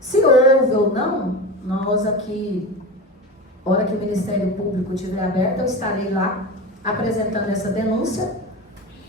Se houve ou não, nós aqui, hora que o Ministério Público estiver aberto, eu estarei lá apresentando essa denúncia,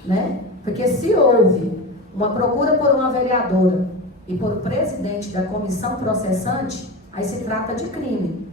né? Porque se houve uma procura por uma vereadora e por presidente da comissão processante, aí se trata de crime.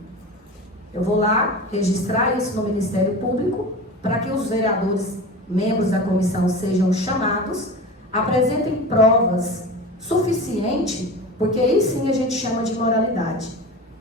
Eu vou lá registrar isso no Ministério Público para que os vereadores, membros da comissão, sejam chamados, apresentem provas suficientes, porque aí sim a gente chama de imoralidade.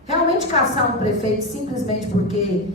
Realmente caçar um prefeito simplesmente porque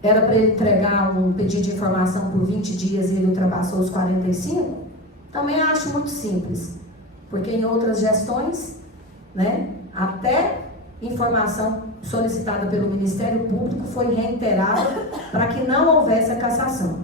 era para ele entregar um pedido de informação por 20 dias e ele ultrapassou os 45, também acho muito simples. Porque em outras gestões, né, até informação solicitada pelo Ministério Público foi reiterada para que não houvesse a cassação.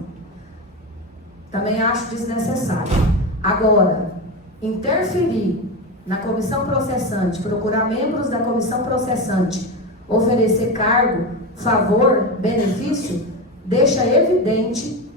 Também acho desnecessário. Agora, interferir na comissão processante, procurar membros da comissão processante, oferecer cargo, favor, benefício, deixa evidente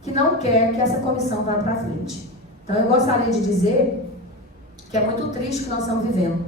que não quer que essa comissão vá para frente. Então, eu gostaria de dizer que é muito triste o que nós estamos vivendo.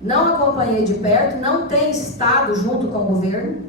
Não acompanhei de perto, não tenho estado junto com o governo,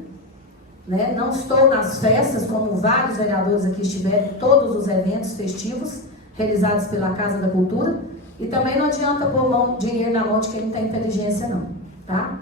né? Não estou nas festas, como vários vereadores aqui estiveram, todos os eventos festivos realizados pela Casa da Cultura, e também não adianta pôr dinheiro na mão de quem não tem inteligência não, tá?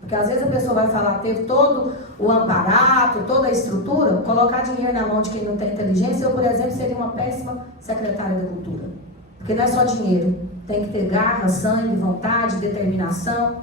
Porque às vezes a pessoa vai falar, teve todo o aparato, toda a estrutura, colocar dinheiro na mão de quem não tem inteligência, eu, por exemplo, seria uma péssima secretária da Cultura. Porque não é só dinheiro, tem que ter garra, sangue, vontade, determinação,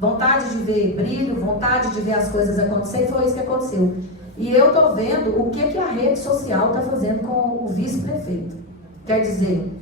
vontade de ver brilho, vontade de ver as coisas acontecer, e foi isso que aconteceu. E eu estou vendo o que a rede social está fazendo com o vice-prefeito. Quer dizer,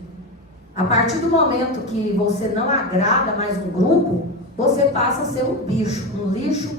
a partir do momento que você não agrada mais um grupo, você passa a ser um bicho, um lixo.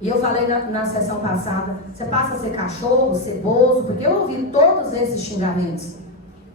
E eu falei na sessão passada, você passa a ser cachorro, ceboso, porque eu ouvi todos esses xingamentos.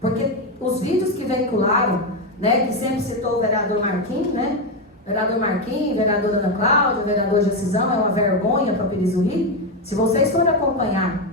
Porque os vídeos que veicularam, né, que sempre citou o vereador Marquinhos, né? Vereador Marquinhos, vereadora Ana Cláudia, vereador Jacisão, é uma vergonha para Pirizuí. Se vocês forem acompanhar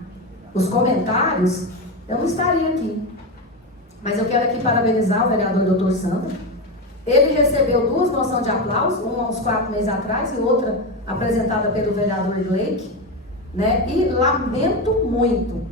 os comentários, eu não estaria aqui. Mas eu quero aqui parabenizar o vereador Dr. Sandro. Ele recebeu 2 moções de aplauso, uma há uns 4 meses atrás e outra apresentada pelo vereador Leite, né? E lamento muito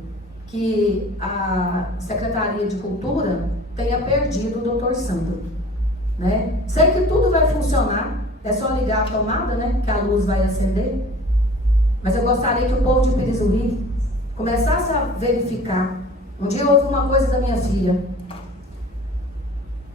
que a Secretaria de Cultura tenha perdido o Dr. Sandro, né? Sei que tudo vai funcionar, é só ligar a tomada, né? Que a luz vai acender. Mas eu gostaria que o povo de Pirizuí começasse a verificar. Um dia houve uma coisa da minha filha,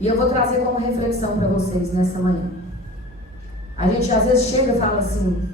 e eu vou trazer como reflexão para vocês nessa manhã. A gente às vezes chega e fala assim,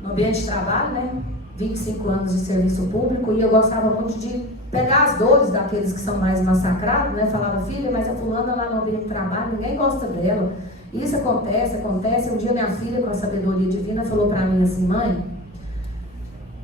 no ambiente de trabalho, né? 25 anos de serviço público, e eu gostava muito de pegar as dores daqueles que são mais massacrados, né? Falava, filha, mas a fulana lá no ambiente de trabalho, ninguém gosta dela. Isso acontece. Um dia minha filha, com a sabedoria divina, falou para mim assim, mãe,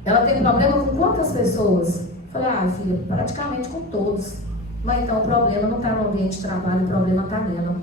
ela tem problema com quantas pessoas? Eu falei, filha, praticamente com todos. Mas então o problema não está no ambiente de trabalho, o problema está nela.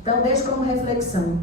Então deixa como reflexão.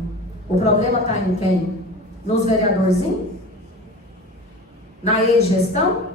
O problema está em quem? Nos vereadorzinhos? Na ex-gestão?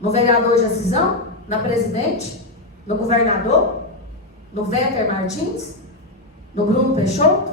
No vereador Jacisão? Na presidente? No governador? No Véter Martins? No Bruno Peixoto?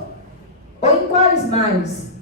Ou em quais mais?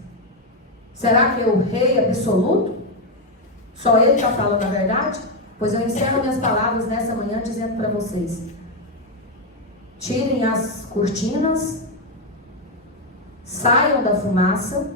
Será que é o rei absoluto? Só ele está falando a verdade? Pois eu encerro minhas palavras nessa manhã dizendo para vocês, tirem as cortinas, saiam da fumaça,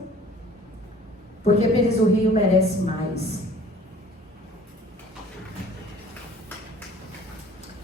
porque Pirizuí merece mais.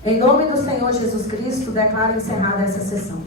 Em nome do Senhor Jesus Cristo, declaro encerrada essa sessão.